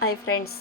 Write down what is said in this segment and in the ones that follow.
Hi friends,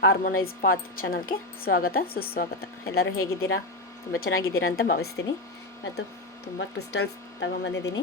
harmonise path ಚಾನಲ್ಗೆ ಸ್ವಾಗತ ಸುಸ್ವಾಗತ. ಎಲ್ಲರೂ ಹೇಗಿದ್ದೀರಾ? ತುಂಬ ಚೆನ್ನಾಗಿದ್ದೀರಾ ಅಂತ ಭಾವಿಸ್ತೀನಿ. ಇವತ್ತು ತುಂಬ ಕ್ರಿಸ್ಟಲ್ಸ್ ತೊಗೊಂಬಂದಿದ್ದೀನಿ.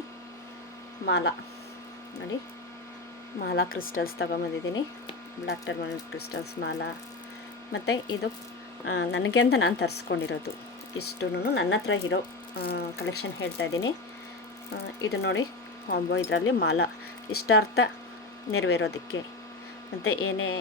ಮಾಲಾ ನೋಡಿ, ಮಾಲಾ ಕ್ರಿಸ್ಟಲ್ಸ್ ತೊಗೊಂಬಂದಿದ್ದೀನಿ. ಬ್ಲ್ಯಾಕ್ ಟರ್ಮರಿಕ್ ಕ್ರಿಸ್ಟಲ್ಸ್ ಮಾಲಾ. ಮತ್ತು ಇದು ನನಗೆ ಅಂತ ನಾನು ತರಿಸ್ಕೊಂಡಿರೋದು. ಇಷ್ಟೂ ನನ್ನ ಹತ್ರ ಇರೋ ಕಲೆಕ್ಷನ್ ಹೇಳ್ತಾಯಿದ್ದೀನಿ. ಇದು ನೋಡಿ, ಇದರಲ್ಲಿ ಮಾಲಾ ಇಷ್ಟಾರ್ಥ ನೆರವೇರೋದಕ್ಕೆ, ಮತ್ತು ಏನೇ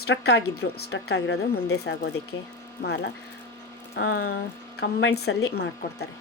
ಸ್ಟ್ರಕ್ ಆಗಿರೋದು ಮುಂದೆ ಸಾಗೋದಕ್ಕೆ ಮಾಲಾ ಕಂಬೈನ್ಸಲ್ಲಿ ಮಾಡಿಕೊಡ್ತಾರೆ.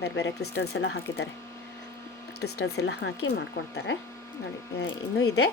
ಬೇರೆ ಬೇರೆ ಕ್ರಿಸ್ಟಲ್ಸ್ ಎಲ್ಲ ಹಾಕಿದ್ದಾರೆ. ಕ್ರಿಸ್ಟಲ್ಸ್ ಎಲ್ಲ ಹಾಕಿ ಮಾಡಿಕೊಡ್ತಾರೆ. ನೋಡಿ, ಇನ್ನೂ ಇದೆ.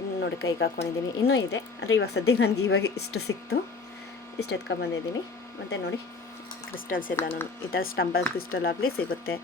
ಇನ್ನು ನೋಡಿ, ಕೈಗೆ ಹಾಕ್ಕೊಂಡಿದ್ದೀನಿ. ಇನ್ನೂ ಇದೆ, ಅಂದರೆ ಇವಾಗ ಸದ್ಯಕ್ಕೆ ನನಗೆ ಇವಾಗ ಇಷ್ಟು ಸಿಕ್ತು, ಇಷ್ಟು ಎತ್ಕೊಂಡ್ಬಂದಿದ್ದೀನಿ. ಮತ್ತು ನೋಡಿ, ಕ್ರಿಸ್ಟಲ್ಸ್ ಎಲ್ಲನೂ ಈ ಥರ ಸ್ಟಂಬಲ್ ಕ್ರಿಸ್ಟಲ್ ಆಗಲಿ ಸಿಗುತ್ತೆ.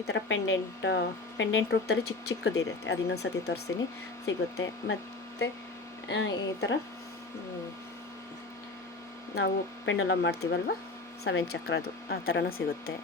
ಈ ಥರ ಪೆಂಡೆಂಟ್ ರೂಪದಲ್ಲಿ ಚಿಕ್ಕ ಚಿಕ್ಕದಿದೆ, ಅದು ಇನ್ನೊಂದು ಸತಿ ತೋರಿಸ್ತೀನಿ, ಸಿಗುತ್ತೆ. ಮತ್ತು ಈ ಥರ ನಾವು ಪೆಂಡಲಮ್ ಮಾಡ್ತೀವಲ್ವ, 7 ಚಕ್ರದ್ದು, ಆ ಥರನೂ ಸಿಗುತ್ತೆ.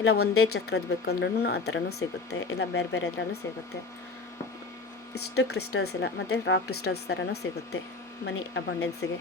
ಇಲ್ಲ ಒಂದೇ ಚಕ್ರದ್ದು ಬೇಕು ಅಂದ್ರೂ ಆ ಥರನೂ ಸಿಗುತ್ತೆ. ಇಲ್ಲ ಬೇರೆ ಬೇರೆ ಇದರಲ್ಲೂ ಸಿಗುತ್ತೆ. ಇಷ್ಟು ಕ್ರಿಸ್ಟಲ್ಸ್ ಇಲ್ಲ. ಮತ್ತು ರಾಕ್ ಕ್ರಿಸ್ಟಲ್ಸ್ ಥರನೂ ಸಿಗುತ್ತೆ ಮನಿ ಅಬಂಡೆನ್ಸಿಗೆ.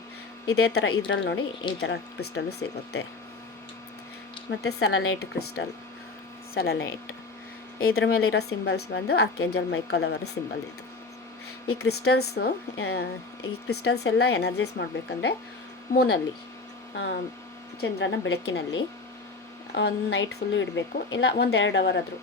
ಇದೇ ಥರ ಇದರಲ್ಲಿ ನೋಡಿ, ಈ ಥರ ಕ್ರಿಸ್ಟಲ್ಲು ಸಿಗುತ್ತೆ. ಮತ್ತು ಸೆಲನೈಟ್ ಕ್ರಿಸ್ಟಲ್, ಸೆಲನೈಟ್ ಇದ್ರ ಮೇಲಿರೋ ಸಿಂಬಲ್ಸ್ ಬಂದು ಆರ್ಕೇಂಜಲ್ ಮೈಕಲ್ ಅವರ ಸಿಂಬಲ್ ಇದು. ಈ ಕ್ರಿಸ್ಟಲ್ಸ್ ಎಲ್ಲ ಎನರ್ಜೈಸ್ ಮಾಡಬೇಕಂದ್ರೆ ಮೂನಲ್ಲಿ, ಚಂದ್ರನ ಬೆಳಕಿನಲ್ಲಿ ಒಂದು ನೈಟ್ ಫುಲ್ಲು ಇಡಬೇಕು. ಇಲ್ಲ 1-2 ಅವರ್ ಆದರೂ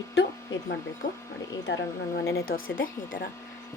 ಇಟ್ಟು ಇದು ಮಾಡಬೇಕು. ನೋಡಿ, ಈ ಥರ ನಾನು ಮೊನ್ನೆನೇ ತೋರಿಸಿದ್ದೆ. ಈ ಥರ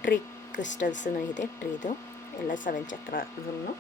ಟ್ರೀ ಕ್ರಿಸ್ಟಲ್ಸೂ ಇದೆ. ಟ್ರೀದು ಎಲ್ಲ 7 ಚಕ್ರವನ್ನು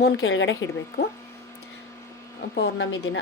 ಮೂನ್ ಕೆಳಗಡೆ ಇಡಬೇಕು. ಪೌರ್ಣಮಿ ದಿನ,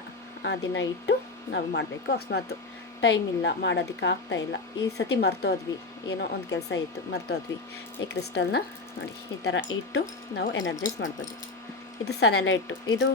ಆ ದಿನ ಇಟ್ಟು ನಾವು ಮಾಡಬೇಕು. ಅಕಸ್ಮಾತ್ ಟೈಮ್ ಇಲ್ಲ, ಮಾಡೋದಕ್ಕೆ ಆಗ್ತಾಯಿಲ್ಲ, ಈ ಸತಿ ಮರ್ತೋದ್ವಿ, ಏನೋ ಒಂದು ಕೆಲಸ ಇತ್ತು ಮರ್ತೋದ್ವಿ, ಈ ಕ್ರಿಸ್ಟಲ್ನ ನೋಡಿ ಈ ಥರ ಇಟ್ಟು ನಾವು ಎನರ್ಜೈಸ್ ಮಾಡ್ಬೋದು. ಇದು ಸೆಲೆನೈಟು. ಇದು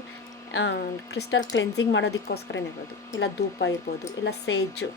ಕ್ರಿಸ್ಟಲ್ ಕ್ಲೆನ್ಸಿಂಗ್ ಮಾಡೋದಕ್ಕೋಸ್ಕರನೇ ಇರ್ಬೋದು. ಇಲ್ಲ ಧೂಪ ಇರ್ಬೋದು, ಇಲ್ಲ ಸೇಜು,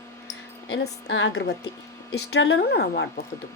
ಇಲ್ಲ ಅಗರಬತ್ತಿ, ಇಷ್ಟರಲ್ಲೂ ನಾವು ಮಾಡಬಹುದು.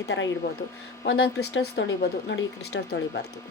ಈ ಥರ ಇಡ್ಬೋದು. ಒಂದೊಂದು ಕ್ರಿಸ್ಟಲ್ಸ್ ತೊಳಿಬೋದು. ನೋಡಿ, ಈ ಕ್ರಿಸ್ಟಲ್ ತೊಳಿಬಾರ್ದು,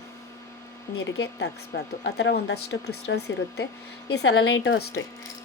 ನೀರಿಗೆ ತಾಗಿಸ್ಬಾರ್ದು. ಆ ಥರ ಒಂದಷ್ಟು ಕ್ರಿಸ್ಟಲ್ಸ್ ಇರುತ್ತೆ. ಈ ಸೆಲೆನೈಟು ಅಷ್ಟೇ,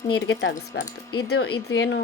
ನೀರಿಗೆ ತಾಗಿಸ್ಬಾರ್ದು. ಇದು ಏನು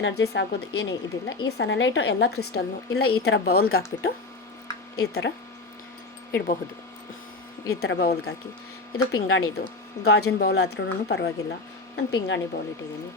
ಎನರ್ಜೈಸ್ ಆಗೋದು ಏನೇ ಇದಿಲ್ಲ. ಈ ಸೆಲೆನೈಟು ಎಲ್ಲ ಕ್ರಿಸ್ಟಲ್ನು ಇಲ್ಲ ಈ ಥರ ಬೌಲ್ಗೆ ಹಾಕ್ಬಿಟ್ಟು ಈ ಥರ ಇಡಬಹುದು. ಈ ಥರ ಬೌಲ್ಗೆ ಹಾಕಿ, ಇದು ಪಿಂಗಾಣಿದು, ಗಾಜಿನ ಬೌಲ್ ಆದ್ರೂ ಪರವಾಗಿಲ್ಲ. ನಾನು ಪಿಂಗಾಣಿ ಬೌಲ್ ಇಟ್ಟಿದ್ದೀನಿ.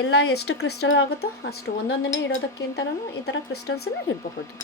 ಎಲ್ಲ ಎಷ್ಟು ಕ್ರಿಸ್ಟಲ್ ಆಗುತ್ತೋ ಅಷ್ಟು ಒಂದೊಂದನ್ನೇ ಇಡೋದಕ್ಕಿಂತಲೂ ಈ ಥರ ಕ್ರಿಸ್ಟಲ್ಸನ್ನು ಇಡಬಹುದು.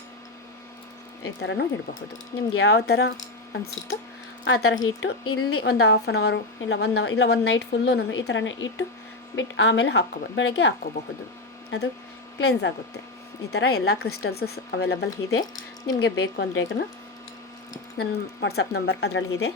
ಈ ಥರನೂ ಇಡಬಹುದು. ನಿಮ್ಗೆ ಯಾವ ಥರ ಅನಿಸುತ್ತೋ ಆ ಥರ ಇಟ್ಟು ಇಲ್ಲಿ ಒಂದು ಹಾಫ್ ಆನ್ ಅವರು ಇಲ್ಲ 1 ಅವರ್ ಇಲ್ಲ ಒಂದು ನೈಟ್ ಫುಲ್ಲು ಈ ಥರನೇ ಇಟ್ಟು ಬಿಟ್ಟು ಆಮೇಲೆ ಹಾಕ್ಕೋಬೋದು. ಬೆಳಗ್ಗೆ ಹಾಕ್ಕೋಬಹುದು, ಅದು ಕ್ಲೆನ್ಸ್ ಆಗುತ್ತೆ. ಈ ಥರ ಎಲ್ಲ ಕ್ರಿಸ್ಟಲ್ಸು ಅವೈಲಬಲ್ ಇದೆ. ನಿಮಗೆ ಬೇಕು ಅಂದರೆ ಈಗ ನನ್ನ ವಾಟ್ಸಪ್ ನಂಬರ್ ಅದರಲ್ಲಿ ಇದೆ,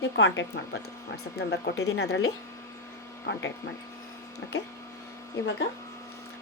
ನೀವು ಕಾಂಟ್ಯಾಕ್ಟ್ ಮಾಡ್ಬೋದು. ವಾಟ್ಸಪ್ ನಂಬರ್ ಕೊಟ್ಟಿದ್ದೀನಿ, ಅದರಲ್ಲಿ ಕಾಂಟ್ಯಾಕ್ಟ್ ಮಾಡಿ. ಓಕೆ, ಇವಾಗ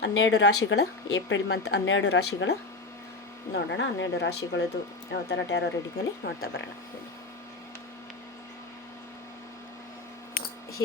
12 ರಾಶಿಗಳ ಏಪ್ರಿಲ್ ಮಂತ್ 12 ರಾಶಿಗಳ ನೋಡೋಣ. 12 ರಾಶಿಗಳದ್ದು ಯಾವ ಥರ ಟ್ಯಾರೋ ರೀಡಿಂಗಲ್ಲಿ ನೋಡ್ತಾ ಬರೋಣ.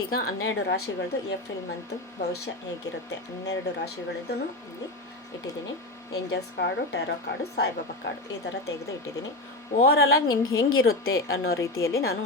ಈಗ 12 ರಾಶಿಗಳದ್ದು ಏಪ್ರಿಲ್ ಮಂತು ಭವಿಷ್ಯ ಹೇಗಿರುತ್ತೆ, 12 ರಾಶಿಗಳದ್ದು ಇಲ್ಲಿ ಇಟ್ಟಿದ್ದೀನಿ. Angels card, tarot card, Sai Baba card ಈ ಥರ ತೆಗೆದು ಇಟ್ಟಿದ್ದೀನಿ. ಓವರಾಲಾಗಿ ನಿಮ್ಗೆ ಹೆಂಗಿರುತ್ತೆ ಅನ್ನೋ ರೀತಿಯಲ್ಲಿ ನಾನು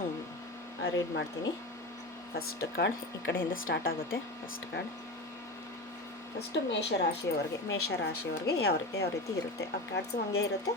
ರೀಡ್ ಮಾಡ್ತೀನಿ. ಫಸ್ಟ್ ಕಾರ್ಡ್ ಈ ಕಡೆಯಿಂದ ಸ್ಟಾರ್ಟ್ ಆಗುತ್ತೆ. ಫಸ್ಟು ಮೇಷರಾಶಿಯವ್ರಿಗೆ ಯಾವ ರೀತಿ ಇರುತ್ತೆ. ಆ ಕಾರ್ಡ್ಸು ಹಂಗೆ ಇರುತ್ತೆ.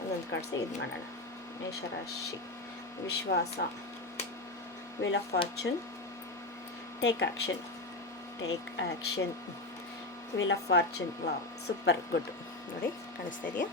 ಒಂದೊಂದು ಕಾರ್ಡ್ಸು ಇದು ಮಾಡೋಣ. ಮೇಷರಾಶಿ, ವಿಶ್ವಾಸ, wheel of fortune, take action, wheel of fortune. Wow, super good. ನೋಡಿ, ಕಾಣಿಸ್ತಾ ಇದೆಯಾ?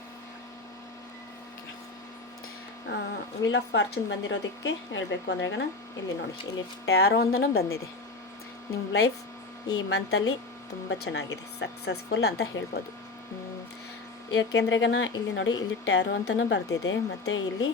ವೀಲ್ ಆಫ್ ಫಾರ್ಚೂನ್ ಬಂದಿರೋದಕ್ಕೆ ಹೇಳಬೇಕು ಅಂದರೆ ಇಲ್ಲಿ ನೋಡಿ, ಇಲ್ಲಿ ಟ್ಯಾರೋ ಅಂತಲೂ ಬಂದಿದೆ. ನಿಮ್ಮ ಲೈಫ್ ಈ ಮಂತಲ್ಲಿ ತುಂಬ ಚೆನ್ನಾಗಿದೆ, ಸಕ್ಸಸ್ಫುಲ್ ಅಂತ ಹೇಳ್ಬೋದು. ಯಾಕೆಂದ್ರೆ ಇಲ್ಲಿ ನೋಡಿ, ಇಲ್ಲಿ ಟ್ಯಾರೋ ಅಂತಲೂ ಬರ್ತಿದೆ. ಮತ್ತು ಇಲ್ಲಿ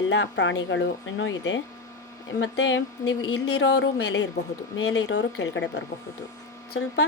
ಎಲ್ಲ ಪ್ರಾಣಿಗಳು ಇನ್ನೂ ಇದೆ. ಮತ್ತು ನೀವು ಇಲ್ಲಿರೋರು ಮೇಲೆ ಇರಬಹುದು, ಮೇಲೆ ಇರೋರು ಕೆಳಗಡೆ ಬರಬಹುದು. ಸ್ವಲ್ಪ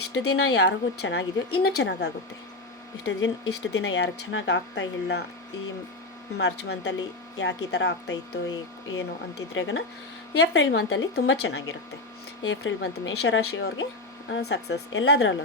ಇಷ್ಟು ದಿನ ಯಾರಿಗೂ ಚೆನ್ನಾಗಿದೆಯೋ ಇನ್ನೂ ಚೆನ್ನಾಗಾಗುತ್ತೆ. ಇಷ್ಟು ದಿನ ಯಾರಿಗೆ ಚೆನ್ನಾಗಿ ಆಗ್ತಾ ಇಲ್ಲ, ಈ ಮಾರ್ಚ್ ಮಂತಲ್ಲಿ ಯಾಕೆ ಈ ಥರ ಆಗ್ತಾಯಿತ್ತು ಏನು ಅಂತಿದ್ರೆ ಏಪ್ರಿಲ್ ಮಂತಲ್ಲಿ ತುಂಬ ಚೆನ್ನಾಗಿರುತ್ತೆ. ಏಪ್ರಿಲ್ ಮಂತ್ ಮೇಷರಾಶಿಯವ್ರಿಗೆ ಸಕ್ಸಸ್ ಎಲ್ಲದರಲ್ಲೂ,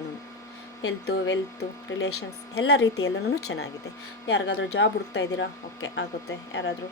ಹೆಲ್ತು, ವೆಲ್ತು, ರಿಲೇಷನ್ಸ್ ಎಲ್ಲ ರೀತಿಯಲ್ಲೂ ಚೆನ್ನಾಗಿದೆ. ಯಾರಿಗಾದ್ರೂ ಜಾಬ್ ಹುಡುಕ್ತಾ ಇದ್ದೀರಾ, ಓಕೆ ಆಗುತ್ತೆ. ಯಾರಾದರೂ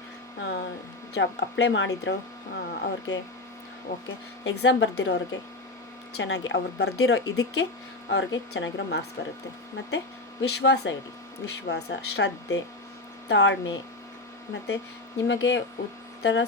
ಜಾಬ್ ಅಪ್ಲೈ ಮಾಡಿದ್ರು ಅವ್ರಿಗೆ ಓಕೆ. ಎಕ್ಸಾಮ್ ಬರ್ದಿರೋರಿಗೆ ಚೆನ್ನಾಗಿ ಅವ್ರು ಬರ್ದಿರೋ ಇದಕ್ಕೆ ಅವ್ರಿಗೆ ಚೆನ್ನಾಗಿರೋ ಮಾರ್ಕ್ಸ್ ಬರುತ್ತೆ. ಮತ್ತು ವಿಶ್ವಾಸ ಇಡಿ, ವಿಶ್ವಾಸ, ಶ್ರದ್ಧೆ, ತಾಳ್ಮೆ, ಮತ್ತು ನಿಮಗೆ ಉತ್ತರ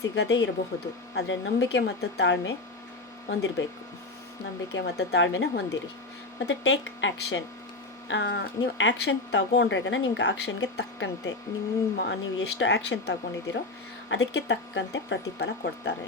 ಸಿಗದೇ ಇರಬಹುದು, ಆದರೆ ನಂಬಿಕೆ ಮತ್ತು ತಾಳ್ಮೆ ಹೊಂದಿರಬೇಕು. ನಂಬಿಕೆ ಮತ್ತು ತಾಳ್ಮೆನ ಹೊಂದಿರಿ. ಮತ್ತು ಟೇಕ್ ಆ್ಯಕ್ಷನ್. ನೀವು ಆ್ಯಕ್ಷನ್ ತಗೊಂಡ್ರೆಗನ ನಿಮ್ಗೆ ಆ್ಯಕ್ಷನ್ಗೆ ತಕ್ಕಂತೆ ನೀವು ಎಷ್ಟು ಆ್ಯಕ್ಷನ್ ತಗೊಂಡಿದ್ದೀರೋ ಅದಕ್ಕೆ ತಕ್ಕಂತೆ ಪ್ರತಿಫಲ ಕೊಡ್ತಾರೆ.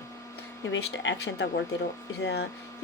ನೀವು ಎಷ್ಟು ಆ್ಯಕ್ಷನ್ ತಗೊಳ್ತೀರೋ,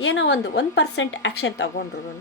ಏನೋ 1% ಆ್ಯಕ್ಷನ್ ತಗೊಂಡ್ರು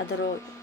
ಅದರ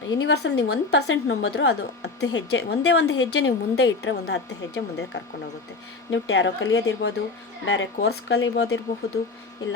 ಯೂನಿವರ್ಸಲ್ಲಿ ನೀವು 1% ನಂಬಿದ್ರು ಅದು 10 ಹೆಜ್ಜೆ, ಒಂದೇ ಹೆಜ್ಜೆ ನೀವು ಮುಂದೆ ಇಟ್ಟರೆ ಒಂದು 10 ಹೆಜ್ಜೆ ಮುಂದೆ ಕರ್ಕೊಂಡೋಗುತ್ತೆ. ನೀವು ಟ್ಯಾರೋ ಕಲಿಯೋದಿರ್ಬೋದು, ಬೇರೆ ಕೋರ್ಸ್ ಕಲಿಬೋದಿರಬಹುದು, ಇಲ್ಲ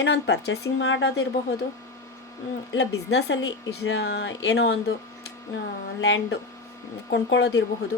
ಏನೋ ಒಂದು ಪರ್ಚೇಸಿಂಗ್ ಮಾಡೋದಿರಬಹುದು, ಇಲ್ಲ ಬಿಸ್ನೆಸ್ಸಲ್ಲಿ ಏನೋ ಒಂದು ಲ್ಯಾಂಡು ಕೊಂಡ್ಕೊಳ್ಳೋದಿರಬಹುದು,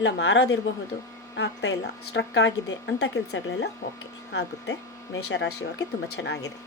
ಇಲ್ಲ ಮಾರೋದಿರಬಹುದು, ಆಗ್ತಾಯಿಲ್ಲ, ಸ್ಟ್ರಕ್ ಆಗಿದೆ ಅಂಥ ಕೆಲಸಗಳೆಲ್ಲ ಓಕೆ ಆಗುತ್ತೆ. ಮೇಷರಾಶಿಯವ್ರಿಗೆ ತುಂಬ ಚೆನ್ನಾಗಿದೆ.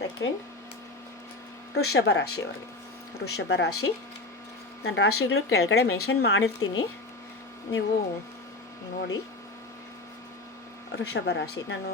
ಸೆಕೆಂಡ್, ವೃಷಭ ರಾಶಿಯವ್ರಿಗೆ. ವೃಷಭ ರಾಶಿ, ನಾನು ರಾಶಿಗಳು ಕೆಳಗಡೆ ಮೆನ್ಷನ್ ಮಾಡಿರ್ತೀನಿ, ನೀವು ನೋಡಿ. ವೃಷಭ ರಾಶಿ ನಾನು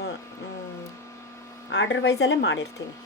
ಆರ್ಡರ್ ವೈಸಲ್ಲೇ ಮಾಡಿರ್ತೀನಿ,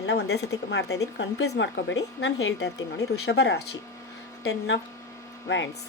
ಎಲ್ಲ ಒಂದೇ ಸತಿ ಮಾಡ್ತಾಯಿದ್ದೀನಿ, ಕನ್ಫ್ಯೂಸ್ ಮಾಡ್ಕೋಬೇಡಿ, ನಾನು ಹೇಳ್ತಾ ಇರ್ತೀನಿ ನೋಡಿ. ವೃಷಭ ರಾಶಿ 10 ಆಫ್ ವ್ಯಾಂಡ್ಸ್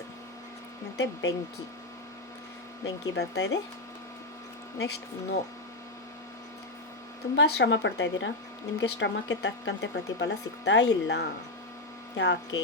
ಮತ್ತು ಬೆಂಕಿ ಬರ್ತಾಯಿದೆ. Next no. ತುಂಬ ಶ್ರಮ ಪಡ್ತಾಯಿದ್ದೀರಾ, ನಿಮಗೆ ಶ್ರಮಕ್ಕೆ ತಕ್ಕಂತೆ ಪ್ರತಿಫಲ ಸಿಗ್ತಾ ಇಲ್ಲ. ಯಾಕೆ?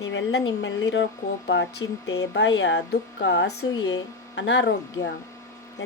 ನೀವೆಲ್ಲ ನಿಮ್ಮಲ್ಲಿರೋ ಕೋಪ, ಚಿಂತೆ, ಭಯ, ದುಃಖ, ಅಸೂಯೆ, ಅನಾರೋಗ್ಯ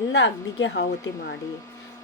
ಎಲ್ಲ ಅಗ್ನಿಗೆ ಆಹುತಿ ಮಾಡಿ,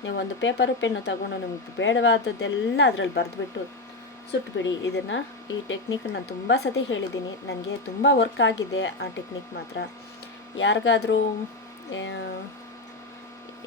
ನೀವು ಒಂದು ಪೇಪರು ಪೆನ್ನು ತಗೊಂಡು ನಿಮ್ಗೆ ಬೇಡವಾದದ್ದೆಲ್ಲ ಅದರಲ್ಲಿ ಬರೆದುಬಿಟ್ಟು ಸುಟ್ಬಿಡಿ. ಈ ಟೆಕ್ನಿಕ್ ನಾನು ತುಂಬ ಸತಿ ಹೇಳಿದ್ದೀನಿ, ನನಗೆ ತುಂಬ ವರ್ಕ್ ಆಗಿದೆ ಆ ಟೆಕ್ನಿಕ್ ಮಾತ್ರ. ಯಾರಿಗಾದರೂ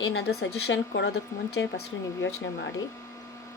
ಏನಾದರೂ ಸಜೆಷನ್ ಕೊಡೋದಕ್ಕೆ ಮುಂಚೆ ಫಸ್ಟ್ ನೀವು ಯೋಚನೆ ಮಾಡಿ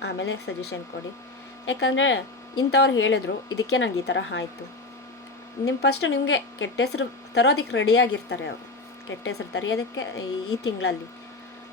ಆಮೇಲೆ ಸಜೆಷನ್ ಕೊಡಿ. ಯಾಕಂದರೆ ಇಂಥವ್ರು ಹೇಳಿದ್ರು ಇದಕ್ಕೆ ನನಗೆ ಈ ಥರ ಆಯಿತು. ಫಸ್ಟು ನಿಮಗೆ ಕೆಟ್ಟ ಹೆಸರು ತರೋದಕ್ಕೆ ರೆಡಿಯಾಗಿರ್ತಾರೆ ಅವರು, ಕೆಟ್ಟ ಹೆಸರು ತರೆಯೋದಕ್ಕೆ ಈ ತಿಂಗಳಲ್ಲಿ.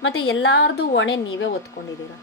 ಮತ್ತು ಎಲ್ಲರದ್ದು ಹೊಣೆ ನೀವೇ ಒತ್ಕೊಂಡಿದ್ದೀರ,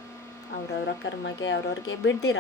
ಅವ್ರವ್ರ ಕರ್ಮಗೆ ಅವ್ರವ್ರಿಗೆ ಬಿಡ್ದಿರ,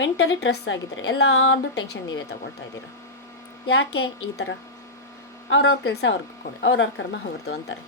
ಮೆಂಟಲಿ ಸ್ಟ್ರೆಸ್ ಆಗಿದ್ದಾರೆ, ಎಲ್ಲರದ್ದು ಟೆನ್ಷನ್ ನೀವೇ ತಗೊಳ್ತಾ ಇದ್ದೀರ. ಯಾಕೆ ಈ ಥರ? ಅವ್ರವ್ರ ಕೆಲಸ ಅವ್ರಿಗೆ ಕೊಡಿ, ಅವ್ರವ್ರ ಕರ್ಮ ಅವ್ರದ್ದು ಅಂತಾರೆ.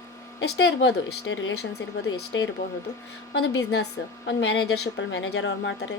ಎಷ್ಟೇ ಇರ್ಬೋದು, ಎಷ್ಟೇ ರಿಲೇಷನ್ಸ್ ಇರ್ಬೋದು, ಎಷ್ಟೇ ಇರಬಹುದು. ಒಂದು ಬಿಸ್ನೆಸ್, ಒಂದು ಮ್ಯಾನೇಜರ್ಶಿಪ್ಪಲ್ಲಿ ಮ್ಯಾನೇಜರ್ ಅವ್ರು ಮಾಡ್ತಾರೆ,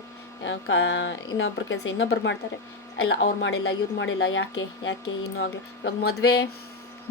ಇನ್ನೊಬ್ರ ಕೆಲಸ ಇನ್ನೊಬ್ರು ಮಾಡ್ತಾರೆ, ಎಲ್ಲ ಅವ್ರು ಮಾಡಿಲ್ಲ ಇವ್ರು ಮಾಡಿಲ್ಲ. ಯಾಕೆ ಇನ್ನೂ ಆಗಲಿ. ಇವಾಗ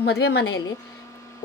ಮದುವೆ ಮನೆಯಲ್ಲಿ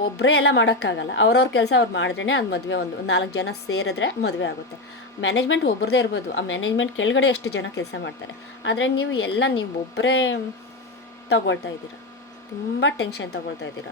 ಒಬ್ಬರೇ ಎಲ್ಲ ಮಾಡೋಕ್ಕಾಗಲ್ಲ, ಅವ್ರವ್ರ ಕೆಲಸ ಅವ್ರು ಮಾಡಿದ್ರೇ ಅದು ಮದುವೆ. ಒಂದು 4 ಜನ ಸೇರಿದ್ರೆ ಮದುವೆ ಆಗುತ್ತೆ. ಮ್ಯಾನೇಜ್ಮೆಂಟ್ ಒಬ್ಬರದೇ ಇರ್ಬೋದು, ಆ ಮ್ಯಾನೇಜ್ಮೆಂಟ್ ಕೆಳಗಡೆ ಎಷ್ಟು ಜನ ಕೆಲಸ ಮಾಡ್ತಾರೆ. ಆದರೆ ನೀವು ಒಬ್ಬರೇ ತಗೊಳ್ತಾ ಇದ್ದೀರ, ತುಂಬ ಟೆನ್ಷನ್ ತಗೊಳ್ತಾ ಇದ್ದೀರ,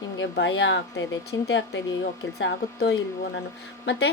ನಿಮಗೆ ಭಯ ಆಗ್ತಾಯಿದೆ, ಚಿಂತೆ ಆಗ್ತಾಯಿದೆ, ಅಯ್ಯೋ ಕೆಲಸ ಆಗುತ್ತೋ ಇಲ್ವೋ ನಾನು. ಮತ್ತು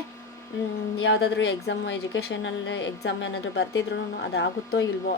ಯಾವುದಾದ್ರೂ ಎಜುಕೇಷನಲ್ಲಿ ಎಕ್ಸಾಮ್ ಏನಾದರೂ ಬರ್ತಿದ್ರು ಅದು ಆಗುತ್ತೋ ಇಲ್ವೋ,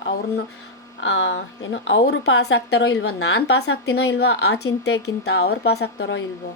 ಅವರು ಪಾಸ್ ಆಗ್ತಾರೋ ಇಲ್ವೋ, ನಾನು ಪಾಸ್ ಆಗ್ತೀನೋ ಇಲ್ವೋ ಆ ಚಿಂತೆಗಿಂತ ಅವ್ರು ಪಾಸ್ ಆಗ್ತಾರೋ ಇಲ್ವೋ,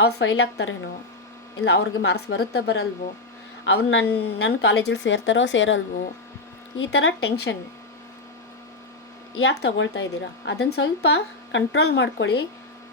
ಅವ್ರು ಫೈಲ್ ಆಗ್ತಾರೇನೋ, ಇಲ್ಲ ಅವ್ರಿಗೆ ಮಾರ್ಕ್ಸ್ ಬರುತ್ತೋ ಬರಲ್ವೋ, ಅವ್ರು ನನ್ನ ಕಾಲೇಜಲ್ಲಿ ಸೇರಲ್ವೋ, ಈ ಥರ ಟೆನ್ಷನ್ ಯಾಕೆ ತಗೊಳ್ತಾ ಇದ್ದೀರಾ? ಅದನ್ನು ಸ್ವಲ್ಪ ಕಂಟ್ರೋಲ್ ಮಾಡ್ಕೊಳ್ಳಿ,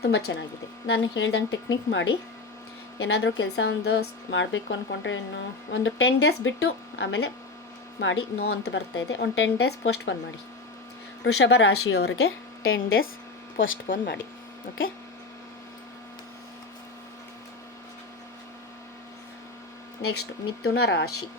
ತುಂಬ ಚೆನ್ನಾಗಿದೆ. ನಾನು ಹೇಳ್ದಂಗೆ ಟೆಕ್ನಿಕ್ ಮಾಡಿ. ಏನಾದರೂ ಕೆಲಸ ಮಾಡಬೇಕು ಅಂದ್ಕೊಂಡ್ರೆ ಒಂದು 10 ಡೇಸ್ ಬಿಟ್ಟು ಆಮೇಲೆ ಮಾಡಿ. ನೋ ಅಂತ ಬರ್ತಾಯಿದೆ, ಒಂದು 10 ಡೇಸ್ ಪೋಸ್ಟ್ಪೋನ್ ಮಾಡಿ. ವೃಷಭ ರಾಶಿಯವರಿಗೆ 10 ಡೇಸ್ ಪೋಸ್ಟ್ಪೋನ್ ಮಾಡಿ. ಓಕೆ. ನೆಕ್ಸ್ಟ್ ಮಿಥುನ ರಾಶಿ.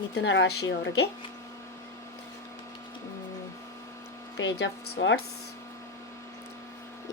ಮಿಥುನ ರಾಶಿಯವರಿಗೆ page of swords.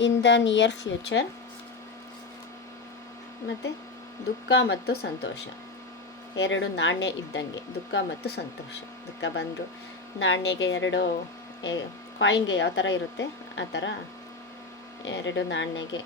In the near future ಮತ್ತು ದುಃಖ ಮತ್ತು ಸಂತೋಷ, 2 ನಾಣ್ಯ ಇದ್ದಂಗೆ. ದುಃಖ ಮತ್ತು ಸಂತೋಷ. ದುಃಖ ಬಂದರು ನಾಣ್ಯಗೆ 2 ಕಾಯಿನ್ಗೆ ಯಾವ ಥರ ಇರುತ್ತೆ ಆ ಥರ 2 ನಾಣ್ಯಗೆ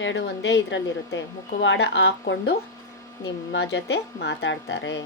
2 ಒಂದೇ ಇದರಲ್ಲಿರುತ್ತೆ. ಮುಖವಾಡ ಹಾಕ್ಕೊಂಡು ನಿಮ್ಮ ಜೊತೆ ಮಾತಾಡ್ತಾರೆ.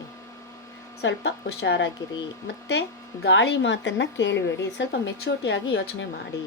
ಸ್ವಲ್ಪ ಹುಷಾರಾಗಿರಿ. ಮತ್ತು ಗಾಳಿ ಮಾತನ್ನು ಕೇಳಬೇಡಿ, ಸ್ವಲ್ಪ ಮೆಚೂರಿಟಿಯಾಗಿ ಯೋಚನೆ ಮಾಡಿ.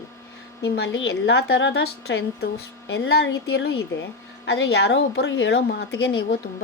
ನಿಮ್ಮಲ್ಲಿ ಎಲ್ಲ ಥರದ ಸ್ಟ್ರೆಂತು ಎಲ್ಲ ರೀತಿಯಲ್ಲೂ ಇದೆ, ಆದರೆ ಯಾರೋ ಒಬ್ಬರು ಹೇಳೋ ಮಾತಿಗೆ ನೀವು ತುಂಬ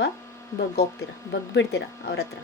ಬಗ್ಬಿಡ್ತೀರ ಅವ್ರ ಹತ್ರ.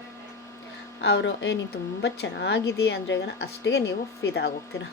ಅವರು ನೀನು ತುಂಬ ಚೆನ್ನಾಗಿದೆಯಾ ಅಂದರೆ ಅಷ್ಟಿಗೆ ನೀವು ಫಿದಾಗೋಗ್ತೀರ.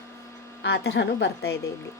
ಆ ಥರನೂ ಬರ್ತಾಯಿದೆ ಇಲ್ಲಿ.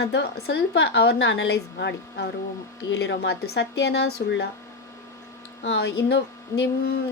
ಅದು ಸ್ವಲ್ಪ ಅವ್ರನ್ನ ಅನಲೈಸ್ ಮಾಡಿ, ಅವರು ಹೇಳಿರೋ ಮಾತು ಸತ್ಯನ ಸುಳ್ಳ.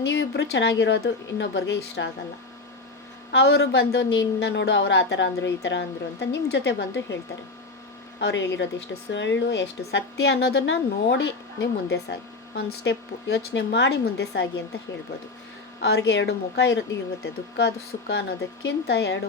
ನೀವಿಬ್ಬರು ಚೆನ್ನಾಗಿರೋದು ಇನ್ನೊಬ್ಬರಿಗೆ ಇಷ್ಟ ಆಗಲ್ಲ. ಅವರು ಬಂದು ನಿನ್ನ ನೋಡು ಅವ್ರು ಆ ಥರ ಅಂದರು ಈ ಥರ ಅಂದರು ಅಂತ ನಿಮ್ಮ ಜೊತೆ ಬಂದು ಹೇಳ್ತಾರೆ. ಅವ್ರು ಹೇಳಿರೋದು ಎಷ್ಟು ಸುಳ್ಳು ಎಷ್ಟು ಸತ್ಯ ಅನ್ನೋದನ್ನು ನೋಡಿ ನೀವು ಮುಂದೆ ಸಾಗಿ. ಒಂದು ಸ್ಟೆಪ್ಪು ಯೋಚನೆ ಮಾಡಿ ಮುಂದೆ ಸಾಗಿ ಅಂತ ಹೇಳ್ಬೋದು. ಅವ್ರಿಗೆ ಎರಡು ಮುಖ ಇರುತ್ತೆ, ದುಃಖ ಸುಖ ಅನ್ನೋದಕ್ಕಿಂತ ಎರಡು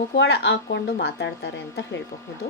ಮುಖವಾಡ ಹಾಕ್ಕೊಂಡು ಮಾತಾಡ್ತಾರೆ ಅಂತ ಹೇಳಬಹುದು.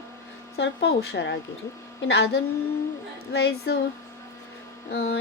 ಸ್ವಲ್ಪ ಹುಷಾರಾಗಿರಿ. ಇನ್ನು ಅದರ್ವೈಸು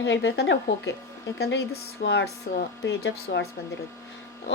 ಹೇಳಬೇಕಂದ್ರೆ ಓಕೆ, ಯಾಕಂದರೆ ಇದು ಸ್ವಾರ್ಡ್ಸ್, ಪೇಜ್ ಆಫ್ ಸ್ವಾರ್ಡ್ಸ್ ಬಂದಿರೋದು.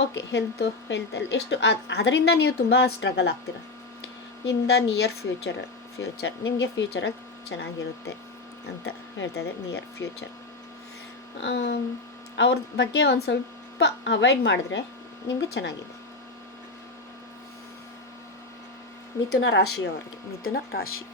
ಓಕೆ, ಹೆಲ್ತಲ್ಲಿ ಎಷ್ಟು ಅದರಿಂದ ನೀವು ತುಂಬ ಸ್ಟ್ರಗಲ್ ಆಗ್ತೀರ. ಇನ್ ದ ನಿಯರ್ ಫ್ಯೂಚರ್ ನಿಮಗೆ ಫ್ಯೂಚರಲ್ಲಿ ಚೆನ್ನಾಗಿರುತ್ತೆ ಅಂತ ಹೇಳ್ತಾಯಿದೆ. ನಿಯರ್ ಫ್ಯೂಚರ್ ಅವ್ರ ಬಗ್ಗೆ ಒಂದು ಸ್ವಲ್ಪ ಅವಾಯ್ಡ್ ಮಾಡಿದ್ರೆ ನಿಮಗೆ ಚೆನ್ನಾಗಿದೆ. ಮಿಥುನ ರಾಶಿಯವರಿಗೆ, ಮಿಥುನ ರಾಶಿ.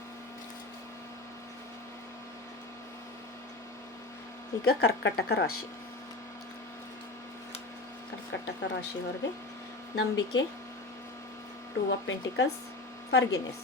ಈಗ ಕರ್ಕಟಕ ರಾಶಿಯವರಿಗೆ ನಂಬಿಕೆ, 2 ಆಫ್ ಪೆಂಟಿಕಲ್ಸ್, ಫರ್ಗಿವ್ನೆಸ್.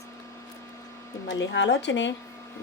ನಿಮ್ಮಲ್ಲಿ ಆಲೋಚನೆ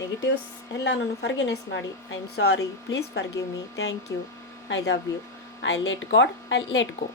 ನೆಗೆಟಿವ್ಸ್ ಎಲ್ಲನೂ ಫರ್ಗಿವ್ನೆಸ್ ಮಾಡಿ. I am sorry, please forgive me, thank you, I love you, I let God, I let go.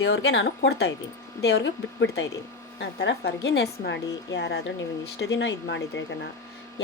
ದೇವ್ರಿಗೆ ನಾನು ಕೊಡ್ತಾ ಇದ್ದೀನಿ, ದೇವ್ರಿಗೆ ಬಿಟ್ಬಿಡ್ತಾ ಇದ್ದೀನಿ. ಆ ಥರ ಫರ್ಗಿವ್ನೆಸ್ ಮಾಡಿ. ಯಾರಾದರೂ ನೀವು ಇಷ್ಟು ದಿನ ಇದು ಮಾಡಿದರೆ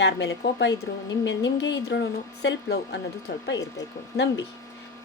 ಯಾರ ಮೇಲೆ ಕೋಪ ಇದ್ದರೂ ನಿಮಗೆ ಇದ್ರೂ ಸೆಲ್ಫ್ ಲವ್ ಅನ್ನೋದು ಸ್ವಲ್ಪ ಇರಬೇಕು. ನಂಬಿ,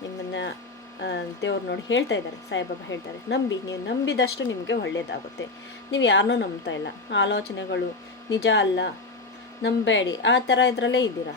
ನಿಮ್ಮನ್ನು ದೇವ್ರು ನೋಡಿ ಹೇಳ್ತಾ ಇದ್ದಾರೆ, ಸಾಯಿಬಾಬಾ ಹೇಳ್ತಾರೆ, ನಂಬಿ. ನೀವು ನಂಬಿದಷ್ಟು ನಿಮಗೆ ಒಳ್ಳೆಯದಾಗುತ್ತೆ. ನೀವು ಯಾರನ್ನೂ ನಂಬ್ತಾ ಇಲ್ಲ, ಆಲೋಚನೆಗಳು ನಿಜ ಅಲ್ಲ, ನಂಬೇಡಿ, ಆ ಥರ ಇದರಲ್ಲೇ ಇದ್ದೀರಾ.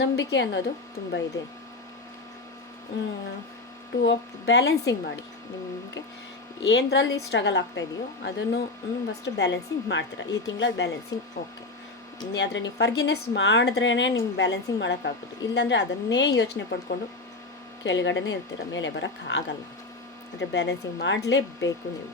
ನಂಬಿಕೆ ಅನ್ನೋದು ತುಂಬ ಇದೆ. 2 ಆಫ್ ಬ್ಯಾಲೆನ್ಸಿಂಗ್ ಮಾಡಿ. ನಿಮಗೆ ಏನರಲ್ಲಿ ಸ್ಟ್ರಗಲ್ ಆಗ್ತಾಯಿದೆಯೋ ಅದನ್ನು ಫಸ್ಟು ಬ್ಯಾಲೆನ್ಸಿಂಗ್ ಮಾಡ್ತೀರಾ. ಈ ತಿಂಗಳಲ್ಲಿ ಬ್ಯಾಲೆನ್ಸಿಂಗ್ ಓಕೆ. ಆದರೆ ನೀವು ಫರ್ಗಿವ್ನೆಸ್ ಮಾಡಿದ್ರೇ ನಿಮ್ಗೆ ಬ್ಯಾಲೆನ್ಸಿಂಗ್ ಮಾಡೋಕ್ಕಾಗೋದು. ಇಲ್ಲಾಂದರೆ ಅದನ್ನೇ ಯೋಚನೆ ಪಡ್ಕೊಂಡು ಕೆಳಗಡೆನೇ ಇರ್ತೀರ, ಮೇಲೆ ಬರೋಕ್ಕಾಗಲ್ಲ. ಆದರೆ ಬ್ಯಾಲೆನ್ಸಿಂಗ್ ಮಾಡಲೇಬೇಕು. ನೀವು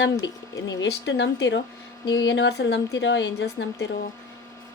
ನಂಬಿ, ನೀವು ಎಷ್ಟು ನಂಬ್ತಿರೋ, ನೀವು ಯೂನಿವರ್ಸಲ್ ನಂಬ್ತಿರೋ, ಏಂಜಲ್ಸ್ ನಂಬ್ತಿರೋ,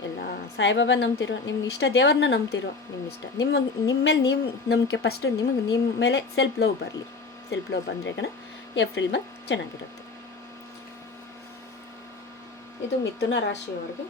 ಎಲ್ಲ ಸಾಯಿಬಾಬಾ ನಂಬ್ತಿರೋ, ನಿಮ್ಮ ಇಷ್ಟ ದೇವ್ರನ್ನ ನಂಬ್ತಿರೋ, ನಿಮ್ಮ ಇಷ್ಟ. ನಿಮ್ಮ ಮೇಲೆ ನೀವು ನಂಬಿಕೆ ಫಸ್ಟು. ನಿಮ್ಮ ಮೇಲೆ ಸೆಲ್ಫ್ ಲವ್ ಬರಲಿ. ಸೆಲ್ಫ್ ಲವ್ ಬಂದರೆ ಏಪ್ರಿಲ್ ಮಂತ್ ಚೆನ್ನಾಗಿರುತ್ತೆ. ಇದು ಮಿಥುನ ರಾಶಿಯವರಿಗೆ.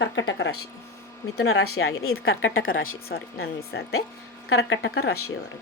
ಕರ್ಕಟಕ ರಾಶಿ. ಮಿಥುನ ರಾಶಿ ಆಗಿದೆ, ಇದು ಕರ್ಕಟಕ ರಾಶಿ. ಸಾರಿ, ನಾನು ಮಿಸ್ ಆಗಿದೆ. ಕರ್ಕಟಕ ರಾಶಿಯವರು.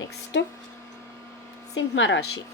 ನೆಕ್ಸ್ಟು ಸಿಂಹ ರಾಶಿ.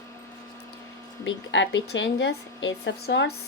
Big happy changes, ace of swords,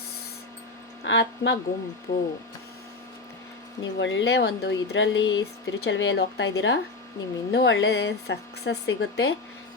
ಆತ್ಮ ಗುಂಪು. ನೀವು ಒಳ್ಳೆ ಒಂದು ಇದರಲ್ಲಿ ಸ್ಪಿರಿಚುವಲ್ ವೇಯಲ್ಲಿ ಹೋಗ್ತಾ ಇದ್ದೀರಾ. ನಿಮ್ಗೆ ಇನ್ನೂ ಒಳ್ಳೆ ಸಕ್ಸಸ್ ಸಿಗುತ್ತೆ.